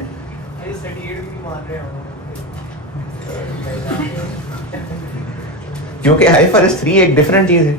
क्योंकि IFRS 3 एक डिफरेंट चीज है।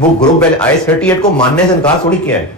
वो ग्रुप IAS 38 को मानने से इनकार थोड़ी किया है।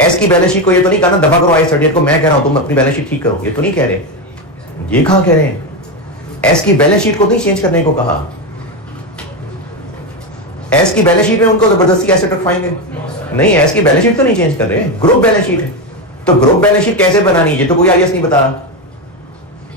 एस की बैलेंस शीट को ये तो नहीं कहा ना दफा करो IAS 38 को, मैं कह रहा हूं तुम अपनी बैलेंस शीट ठीक करो, ये तो नहीं कह रहे। ये कहां कह रहे हैं? एस की बैलेंस शीट को नहीं चेंज करने को कहा। एस की बैलेंस शीट में उनको जबरदस्ती एसेट रखवाएंगे? नहीं, एस की बैलेंस शीट तो नहीं चेंज कर रहे, ग्रुप बैलेंस शीट है। तो ग्रुप बैलेंस शीट कैसे बनानी है ये तो कोई IAS नहीं बता रहा,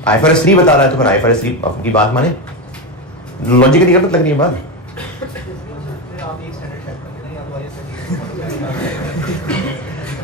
IFRS 3 बता रहा है। तो फिर IFRS 3 अपनी बात माने, लॉजिकली गलत लग रही है बात।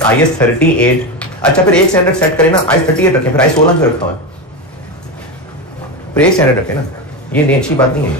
IAS 38, अच्छा फिर एक स्टैंडर्ड सेट करें ना, IAS 38 रखें, फिर IAS 16 क्यों रखता है? फिर एक स्टैंडर्ड रखें ना, ये अच्छी बात नहीं है।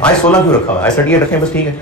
IAS 16 क्यों रखा हुआ है? IAS 38 रखें बस, ठीक है।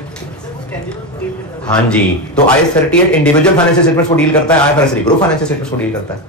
हाँ जी, तो IAS 38 इंडिविजुअल फाइनेंशियल स्टेटमेंट्स को डील करता है, IFRS 3 ग्रुप फाइनेंशियल स्टेटमेंट्स को डील करता है।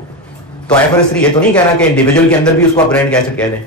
तो IFRS 3 ये तो नहीं कह रहा कि इंडिविजुअल के अंदर भी उसको आप ब्रांड का एसेट कह दें,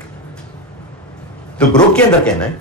तो ग्रुप के अंदर कहना है।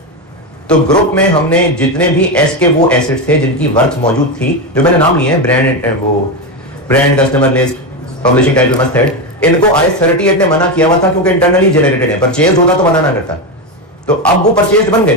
तो ग्रुप में हमने जितने भी एस के वो एसेट्स थे जिनकी वर्थ मौजूद थी, जो मैंने नाम लिए हैं, ब्रांड, वो brand, customer list, publishing title must head, इनको IAS 38 ने मना किया हुआ था क्योंकि इंटरनली जनरेटेड है, परचेज होता तो मना ना करता। तो अब वो परचेज बन गए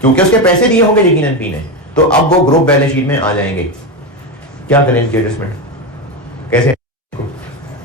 क्योंकि उसके पैसे दिए होंगे यकीनन पी ने, तो अब वो ग्रुप बैलेंस शीट में आ जाएंगे। क्या करें इनकी एडजस्टमेंट कैसे?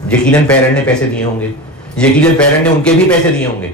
यकीनन पेरेंट ने पैसे दिए होंगे, यकीनन पेरेंट ने उनके भी पैसे दिए होंगे,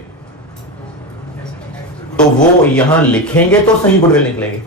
तो वो यहां लिखेंगे तो सही गुडविल निकलेंगे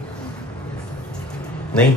नहीं।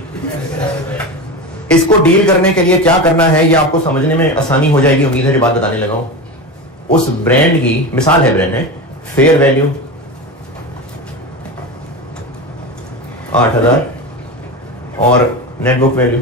इसको डील करने के लिए क्या करना है ये आपको समझने में आसानी हो जाएगी, उम्मीद है जो बात बताने लगा हूं। उस ब्रांड की मिसाल है, ब्रांड है फेयर वैल्यू 8,000 और नेट बुक वैल्यू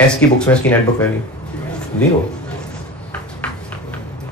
एस की बुक्स में इसकी नेट बुक वैल्यू 0।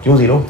क्यों 0?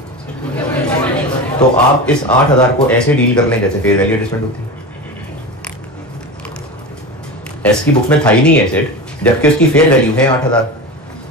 तो आप इस 8,000 को ऐसे डील कर लें जैसे फेयर वैल्यू एडजस्टमेंट होती है। एस की बुक्स में था ही नहीं एसेट, जबकि उसकी फेयर वैल्यू है 8,000,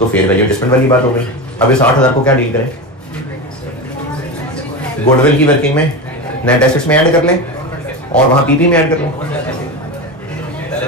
तो फेयर वैल्यू एडजस्टमेंट वाली बात हो गई। अब इस 8,000 को क्या डील करें? गुडविल की वर्किंग में नेट एसेट्स में ऐड कर लें और वहां पीपी में ऐड कर लें।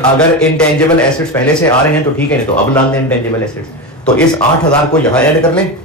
अगर इंटेंजिबल एसेट्स पहले से आ रहे हैं तो ठीक है, नहीं तो अब डाल दें इंटेंजिबल एसेट्स। तो इस 8,000 को यहां ऐड कर लें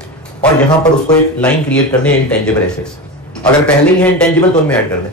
और यहां पर उसको एक लाइन क्रिएट कर दें इंटेंजिबल एसेट्स। अगर पहले ही है इंटेंजिबल तो उनमें ऐड कर दें।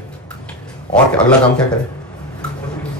और अगला काम क्या करें?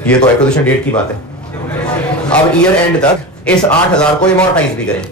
ये तो एक्विजिशन डेट की बात है। अब ईयर एंड तक इस 8,000 को इमोर्टाइज भी करें।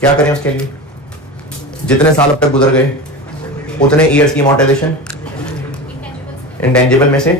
क्या करें उसके लिए? जितने साल अब तक गुजर गए उतने ईयर्स की इमोर्टाइजेशन इंटेंजिबल में से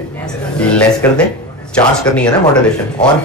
लेस कर दें। चार्ज करनी है ना इमोर्टाइजेशन, और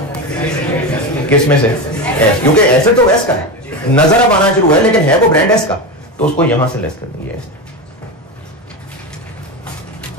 किस में से? एस, क्योंकि एसेट तो एस का है, नजर अब आना शुरू है लेकिन है वो ब्रांड एस का, तो उसको यहां से लेस कर देंगे।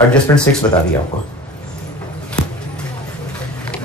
एडजस्टमेंट 6 बता दिया आपको।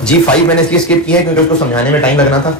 G5 मैंने इसलिए स्किप किया है क्योंकि उसको समझाने में टाइम लगना था,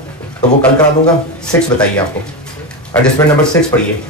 तो वो कल करा दूंगा। 6 बताइए आपको, एडजस्टमेंट नंबर 6 पढ़िए।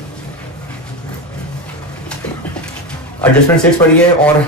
एडजस्टमेंट 6 पढ़िए और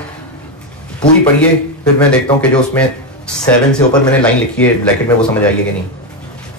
पूरी पढ़िए, फिर मैं देखता हूं कि जो उसमें 7 से ऊपर मैंने लाइन लिखी है ब्रैकेट में वो समझ आएगी कि नहीं।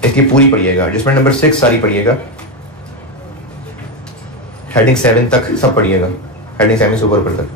इसलिए पूरी पढ़िएगा, एडजस्टमेंट नंबर 6 सारी पढ़िएगा, हेडिंग 7 तक सब पढ़िएगा, हेडिंग 7 से ऊपर तक।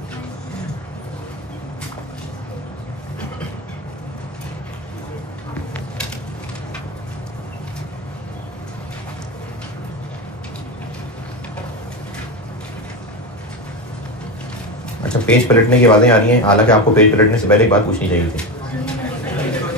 अच्छा, पेज पलटने की बातें आ रही हैं, हालांकि आपको पेज पलटने से पहले एक बात पूछनी चाहिए थी।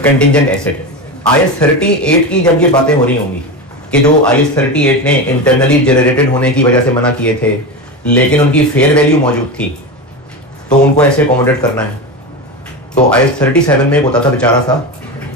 कंटिंजेंट एसेट IAS 38 की जब ये बातें हो रही होंगी कि जो IAS 38 ने इंटरनली जनरेटेड होने की वजह से मना किए थे लेकिन उनकी फेयर वैल्यू मौजूद थी, तो उनको ऐसे अकोमोडेट करना है। तो IAS 37 में होता था बेचारा सा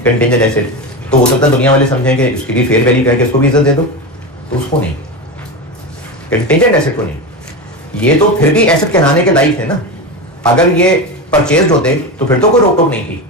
कंटिंजेंट एसेट, तो हो सकता है दुनिया वाले समझें कि उसकी भी फेयर वैल्यू क्या है कि उसको भी इज्जत दे दो, तो उसको नहीं, कंटिंजेंट एसेट को नहीं। ये तो फिर भी एसेट कहलाने के लायक है ना। अगर ये परचेज्ड होते तो फिर तो कोई रोक टोक नहीं थी।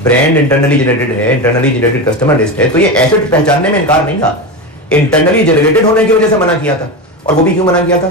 ब्रांड इंटरनली जनरेटेड है, इंटरनली जनरेटेड कस्टमर लिस्ट है, तो ये एसेट पहचानने में इनकार नहीं था। इंटरनली जनरेटेड होने की वजह से मना किया था। और वो भी क्यों मना किया था?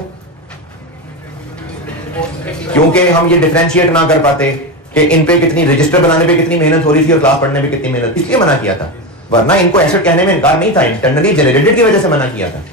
क्योंकि हम ये डिफरेंशिएट ना कर पाते कि इन पे कितनी रजिस्टर बनाने पे कितनी मेहनत हो रही थी और क्लास पढ़ने पे कितनी मेहनत, इसलिए मना किया था। वरना इनको एसेट कहने में इनकार नहीं था, इंटरनली जनरेटेड की वजह से मना किया था।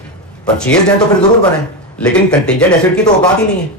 परचेज्ड है तो फिर जरूर बनाए, लेकिन कंटिंजेंट एसेट की तो औकात ही नहीं है।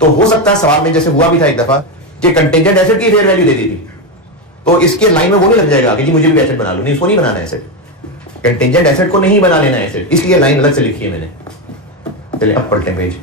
तो हो सकता है सवाल में जैसे हुआ भी था एक दफा कि कंटिंजेंट एसेट की फेयर वैल्यू दे दी थी, तो इसके लाइन में वो नहीं लग जाएगा कि जी मुझे भी एसेट बना लो, नहीं उसको नहीं बनाना एसेट, कंटिंजेंट एसेट को नहीं बना लेना एसेट, इसलिए लाइन अलग से लिखी है मैंने। चलिए अब पलटें पेज।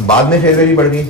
बाद में फेयर वैल्यू बढ़ गई।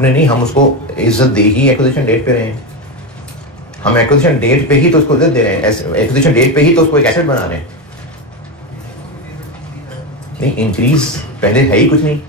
नहीं, हम उसको इज्जत दे ही एक्विजिशन डेट पे रहे हैं। हम एक्विजिशन डेट पे ही तो उसको इज्जत दे रहे हैं, एक्विजिशन डेट पे ही तो उसको एक एसेट बना रहे हैं। नहीं, इंक्रीज पहले है ही कुछ नहीं।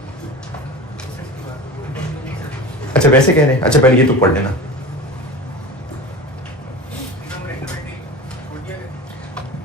अच्छा वैसे कह रहे हैं, अच्छा पहले ये तो पढ़ लेना।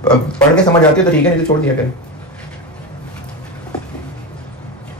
पढ़ के समझ आती है तो ठीक है, नहीं तो छोड़ दिया करें।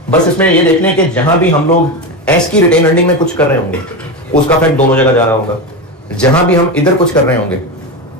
बस इसमें ये देख लें कि जहां भी हम लोग एस की रिटेन अर्निंग में कुछ कर रहे होंगे उसका फैक्ट दोनों जगह जा रहा होगा। जहां भी हम इधर कुछ कर रहे होंगे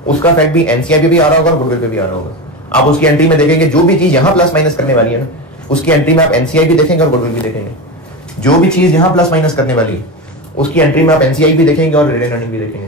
उसका फैक्ट भी एनसीआई पे भी आ रहा होगा और गुडविल पे भी आ रहा होगा। आप उसकी एंट्री में देखेंगे जो भी चीज यहां प्लस माइनस करने वाली है ना, उसकी एंट्री में आप एनसीआई भी देखेंगे और गुडविल भी देखेंगे। जो भी चीज यहां प्लस माइनस करने वाली है उसकी एंट्री में आप एनसीआई भी देखेंगे और रिटेन अर्निंग भी देखेंगे,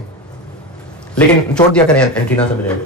लेकिन छोड़ दिया करें, एंट्री ना समझ आएगा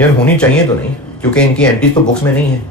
यार, होनी चाहिए तो नहीं, क्योंकि इनकी एंट्रीज तो बुक्स में नहीं है,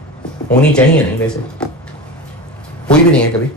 होनी चाहिए नहीं, वैसे हुई भी नहीं है कभी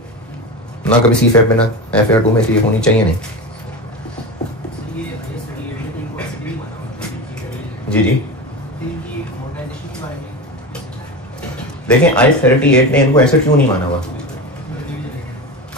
ना, कभी CFAP में ना FAR2 में, इसलिए होनी चाहिए नहीं। जी जी देखें, IS38 ने इनको एसेट क्यों नहीं माना हुआ?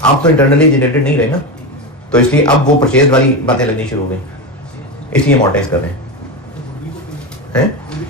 आप तो इंटरनली जनरेटेड नहीं रहे ना, तो इसलिए अब वो परचेज वाली बातें लगनी शुरू हो गई, इसलिए अमॉर्टाइज कर रहे हैं,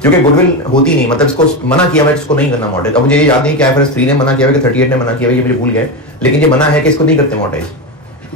क्योंकि गुडविल होती नहीं, मतलब इसको मना किया हुआ है इसको नहीं करना अमॉर्टाइज। अब मुझे ये याद नहीं कि IFRS 3 ने मना किया हुआ कि 38 ने मना किया हुआ, ये मुझे भूल गए, लेकिन ये मना है कि इसको नहीं करते अमॉर्टाइज,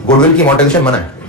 गुडविल की अमॉर्टाइजेशन मना है।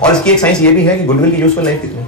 और इसकी एक साइंस ये भी है कि गुडविल की यूजफुल लाइफ कितनी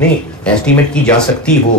नहीं एस्टीमेट की जा सकती हो,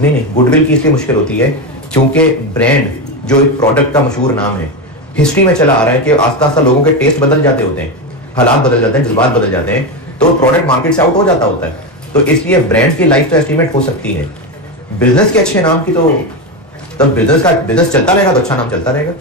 नहीं गुडविल की इसलिए मुश्किल होती है क्योंकि ब्रांड जो एक प्रोडक्ट का मशहूर नाम है, हिस्ट्री में चला आ रहा है कि आस्ता आस्ता लोगों के टेस्ट बदल जाते होते हैं, हालात बदल जाते हैं, जज्बात बदल जाते हैं, तो प्रोडक्ट मार्केट से आउट हो जाता होता है, तो इसलिए ब्रांड की लाइफ तो एस्टीमेट हो सकती है। बिजनेस के अच्छे नाम की तो तब बिजनेस चलता रहेगा तो अच्छा नाम चलता रहेगा,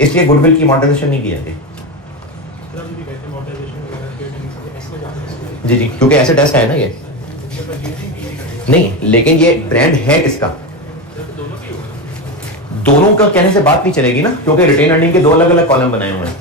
इसलिए गुडविल की अमॉर्टाइजेशन नहीं की जाती। जी जी, क्योंकि ऐसे टेस्ट है ना ये नहीं, लेकिन ये ब्रांड है किसका, दोनों का कहने से बात नहीं चलेगी ना, क्योंकि रिटेन अर्निंग के दो अलग अलग कॉलम बनाए हुए हैं।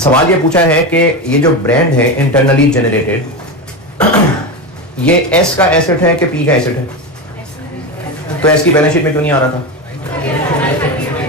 सवाल ये पूछा है कि ये जो ब्रांड है इंटरनली जनरेटेड, ये एस का एसेट है कि पी का एसेट है? तो एस की बैलेंस शीट में क्यों नहीं आ रहा था?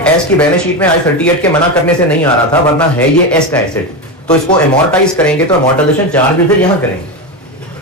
एस की बैलेंस शीट में I38 के मना करने से नहीं आ रहा था, वरना है ये एस का एसेट, तो इसको अमॉर्टाइज करेंगे तो अमॉर्टाइजेशन चार्ज भी फिर यहां करेंगे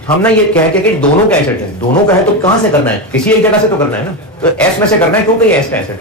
हम ना, ये कह के कि दोनों का एसेट है, दोनों का है तो कहां से करना है, किसी एक जगह से तो करना है ना, तो एस में से करना है क्योंकि ये एस का एसेट।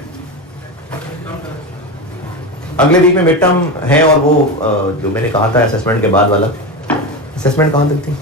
अगले वीक में मिड टर्म है, और वो जो मैंने कहा था असेसमेंट के बाद वाला, असेसमेंट कहां तक थी?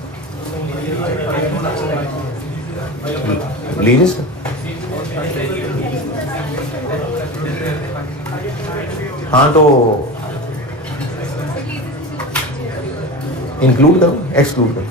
लीजिस हाँ, तो इंक्लूड करो एक्सक्लूड करो,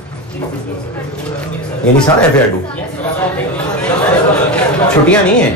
यानी सारा FAR2 छुट्टियां नहीं है।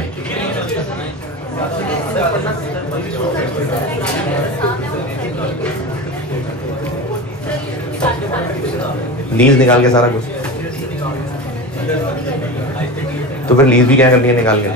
लीज निकाल के सारा कुछ, तो फिर लीज भी क्या करनी है निकाल के।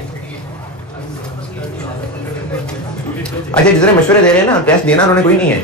अच्छा, जितने मशवरे दे रहे हैं ना, टेस्ट देना उन्होंने कोई नहीं है,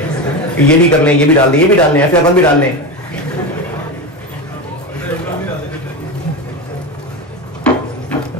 ये भी कर लें, ये भी डाल दें, ये भी डाल लें, FAR1 भी डाल लें,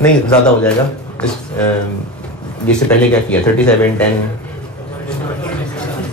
नहीं ज्यादा हो जाएगा। जिससे पहले क्या किया 37 10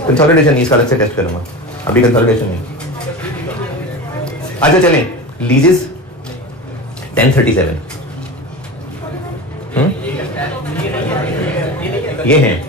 कंसोलिडेशन नहीं, इसका अलग से टेस्ट करूंगा, अभी कंसोलिडेशन नहीं। अच्छा चलें, लीजेस 1037 ये हैं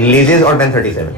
लीजेस और 1037।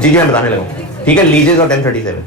जी मैं बताने लगा, ठीक है, लीजेस और 1037।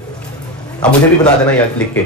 अब मुझे भी बता देना यार लिख के।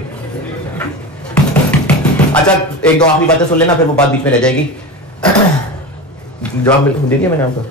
अच्छा, एक दो आखिरी बातें सुन लेना, फिर वो बात बीच में रह जाएगी। जवाब दे दिया मैंने आपको,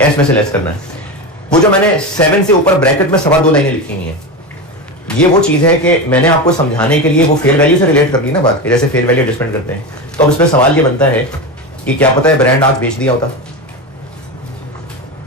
एस में से लेस करना है। वो जो मैंने 7 से ऊपर ब्रैकेट में 2.25 लाइनें लिखी हुई हैं, ये वो चीज है कि मैंने आपको समझाने के लिए वो फेयर वैल्यू से रिलेट कर ली ना बात, जैसे फेयर वैल्यू एडजस्टमेंट करते हैं। तो अब इसमें सवाल ये बनता है कि क्या पता है ब्रांड आज बेच दिया होता,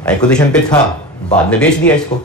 एक्विजिशन पे था, बाद में बेच दिया इसको,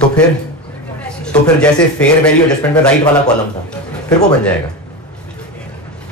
तो फिर जैसे फेयर वैल्यू एडजस्टमेंट में राइट वाला कॉलम था, फिर वो बन जाएगा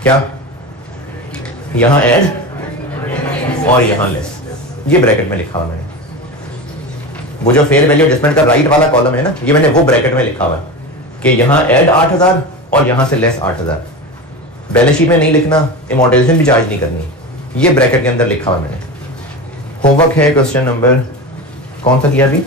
क्या, यहां ऐड और यहां लेस, ये ब्रैकेट में लिखा हुआ मैंने। वो जो फेयर वैल्यू एडजस्टमेंट का राइट वाला कॉलम है ना, ये मैंने वो ब्रैकेट में लिखा हुआ है कि यहां ऐड 8000 और यहां से लेस 8000। बैलेंस शीट में नहीं लिखना, अमॉर्टाइजेशन भी चार्ज नहीं करनी, ये ब्रैकेट के अंदर लिखा हुआ मैंने। होमवर्क है क्वेश्चन नंबर कौन सा किया अभी?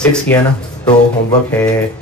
6 किया ना, तो होमवर्क है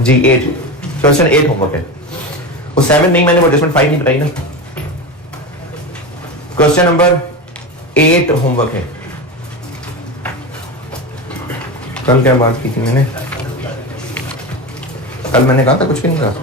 जी 8, क्वेश्चन 8 होमवर्क है। वो 7 नहीं, मैंने वो एडजस्टमेंट 5 नहीं बताई ना। क्वेश्चन नंबर 8 होमवर्क है। कल क्या बात की थी मैंने? कल मैंने कहा था कुछ भी नहीं कहा।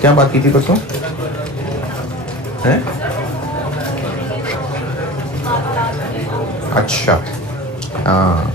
क्या बात की थी परसों? है? अच्छा, हाँ,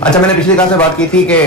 अच्छा, मैंने पिछली क्लास में बात की थी कि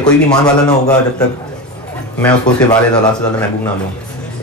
कोई भी ईमान वाला ना होगा जब तक मैं उसको उसके वालिद औलाद से ज़्यादा महबूब ना लूँ।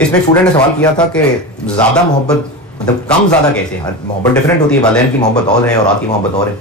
इसमें एक स्टूडेंट ने सवाल किया था कि ज़्यादा मोहब्बत, मतलब कम ज़्यादा कैसे? मोहब्बत डिफरेंट होती है, वालिदैन की मोहब्बत और है, औलाद की मोहब्बत और है,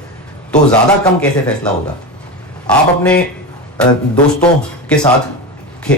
तो ज़्यादा कम कैसे फैसला होगा? आप अपने दोस्तों के साथ,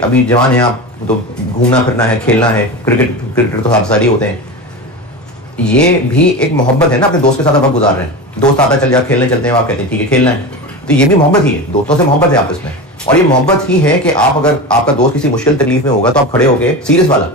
अभी जवान हैं आप, तो घूमना फिरना है, खेलना है, क्रिकेट तो साथ सारी होते हैं, ये भी एक मोहब्बत है ना, अपने दोस्त के साथ आप गुजार रहे हैं, दोस्त आता चल जा खेलने चलते हैं, आप कहते हैं ठीक है खेलना है, तो ये भी मोहब्बत ही है, दोस्तों से मोहब्बत है आपस में। और ये मोहब्बत ही है कि आप, अगर आपका दोस्त किसी मुश्किल तकलीफ में होगा तो आप खड़े होके, सीरियस वाला,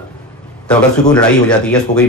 तो अगर उसकी कोई लड़ाई हो जाती है, उसको कोई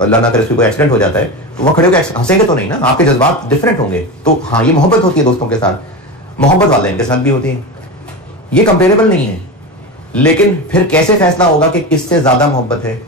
अल्लाह ना करे उसको कोई एक्सीडेंट हो जाता है, तो वह खड़े होकर हंसेंगे तो नहीं ना, आपके जज्बात डिफरेंट होंगे। तो हाँ, ये मोहब्बत होती है दोस्तों के साथ, मोहब्बत वाले इनके साथ भी होती है, ये कंपेरेबल नहीं है। लेकिन फिर कैसे फैसला होगा कि किससे ज्यादा मोहब्बत है?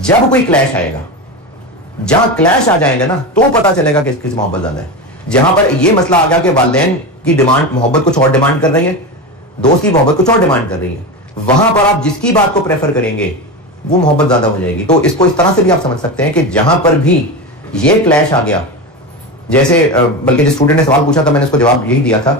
जब कोई क्लैश आएगा, जहां क्लैश आ जाएगा ना, तो पता चलेगा कि किस मोहब्बत ज्यादा है। जहां पर यह मसला आ गया कि वालिदैन की डिमांड, मोहब्बत कुछ और डिमांड कर रही है, दोस्त की मोहब्बत कुछ और डिमांड कर रही है, वहां पर आप जिसकी बात को प्रेफर करेंगे वो मोहब्बत ज्यादा हो जाएगी। तो इसको इस तरह से भी आप समझ सकते हैं कि जहां पर भी ये क्लैश आ गया, जैसे बल्कि जिस स्टूडेंट ने सवाल पूछा था, मैंने उसको जवाब यही दिया था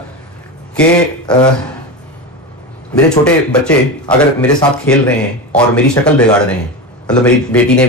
कि मेरे छोटे बच्चे अगर मेरे साथ खेल रहे हैं और मेरी शक्ल बिगाड़ रहे हैं, मतलब मेरी बेटी ने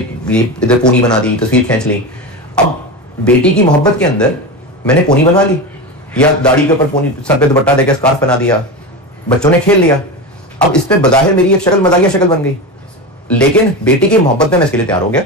इधर पूनी बना दी, तस्वीर खींच ली, अब बेटी की मोहब्बत के अंदर मैंने पूनी बनवा ली, या दाढ़ी के ऊपर पूनी, सर पे दुपट्टा देकर स्कार्फ बना दिया, बच्चों ने खेल लिया, अब इस पे बज़ाहिर मेरी एक शक्ल, मज़ाहिया शक्ल बन गई, लेकिन बेटी की मोहब्बत में मैं इसके लिए तैयार हो गया,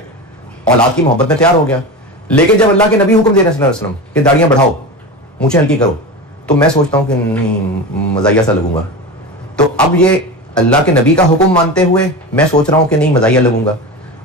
औलाद की मोहब्बत में तैयार हो गया। लेकिन जब अल्लाह के नबी हुक्म दे रहे हैं सल्लल्लाहु अलैहि वसल्लम कि दाढ़ियां बढ़ाओ, मूंछें हल्की करो, तो मैं सोचता हूं कि नहीं, मज़ाहिया सा लगूंगा। तो अब ये अल्लाह के नबी का हुक्म मानते हुए मैं सोच रहा हूं कि नहीं, मज़ाहिया लगूंगा।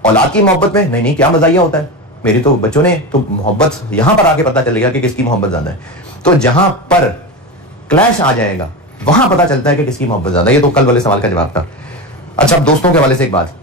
औलाद की मोहब्बत में नहीं, क्या मज़ाहिया होता है, मेरी तो बच्चों ने, तो मोहब्बत यहां पर आके पता चलेगा कि किसकी मोहब्बत ज्यादा है। तो जहां पर क्लैश आ जाएगा वहां पता चलता है कि किसकी मोहब्बत ज्यादा है। ये तो कल वाले सवाल का जवाब था। अच्छा, अब दोस्तों के हवाले से एक बात,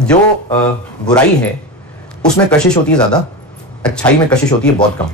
जो बुराई है उसमें कशिश होती है ज्यादा, अच्छाई में कशिश होती है बहुत कम।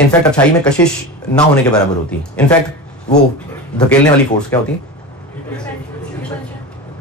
इनफैक्ट अच्छाई में कशिश ना होने के बराबर होती है। इनफैक्ट वो धकेलने वाली फोर्स क्या होती है,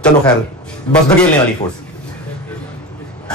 चलो खैर, बस धकेलने वाली फोर्स,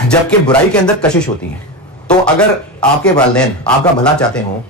जबकि बुराई के अंदर कशिश होती है। तो अगर आपके वालिदैन आपका भला चाहते हो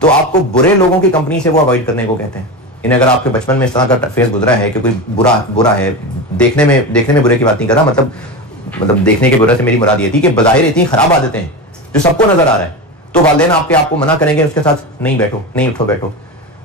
तो आपको बुरे लोगों की कंपनी से वो अवॉइड करने को कहते हैं। इन्हें अगर आपके बचपन में इस तरह का फेस गुजरा है कि कोई बुरा है, देखने में बुरे की बात नहीं कर रहा, मतलब देखने के बुरे से मेरी मुराद ये थी कि बज़ाहिर इतनी खराब आदतें हैं जो सबको नजर आ रहा है, तो वालिदैन आपको मना करेंगे उसके साथ, नहीं बैठो, नहीं उठो बैठो।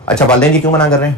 अच्छा, वालिदैन जी क्यों मना कर रहे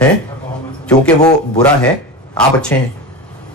हैं? क्योंकि वो बुरा है, आप अच्छे हैं,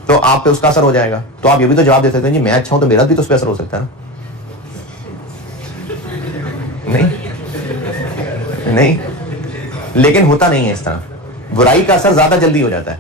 तो आप पे उसका असर हो जाएगा। तो आप ये भी तो जवाब दे सकते हैं जी, मैं अच्छा हूं तो मेरा भी तो उस पर असर हो सकता है ना। नहीं, लेकिन होता नहीं है इस तरह। बुराई का असर ज्यादा जल्दी हो जाता है,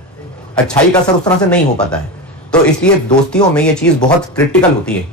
अच्छाई का असर उस तरह से नहीं हो पाता है। तो इसलिए दोस्तियों में ये चीज बहुत क्रिटिकल होती है।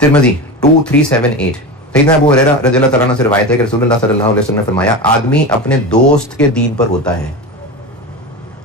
तिरमिज़ी 2378, सैयदना अबू हुरैरा रज़ियल्लाहु तआला अन्हु से रिवायत है कि रसूलुल्लाह सल्लल्लाहु अलैहि वसल्लम ने फरमाया, आदमी अपने दोस्त के दीन पर होता है,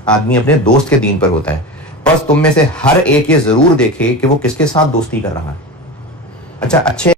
आदमी अपने दोस्त के दीन पर होता है, बस तुम में से हर एक ये जरूर देखे कि वो किसके साथ दोस्ती कर रहा है। अच्छा, अच्छे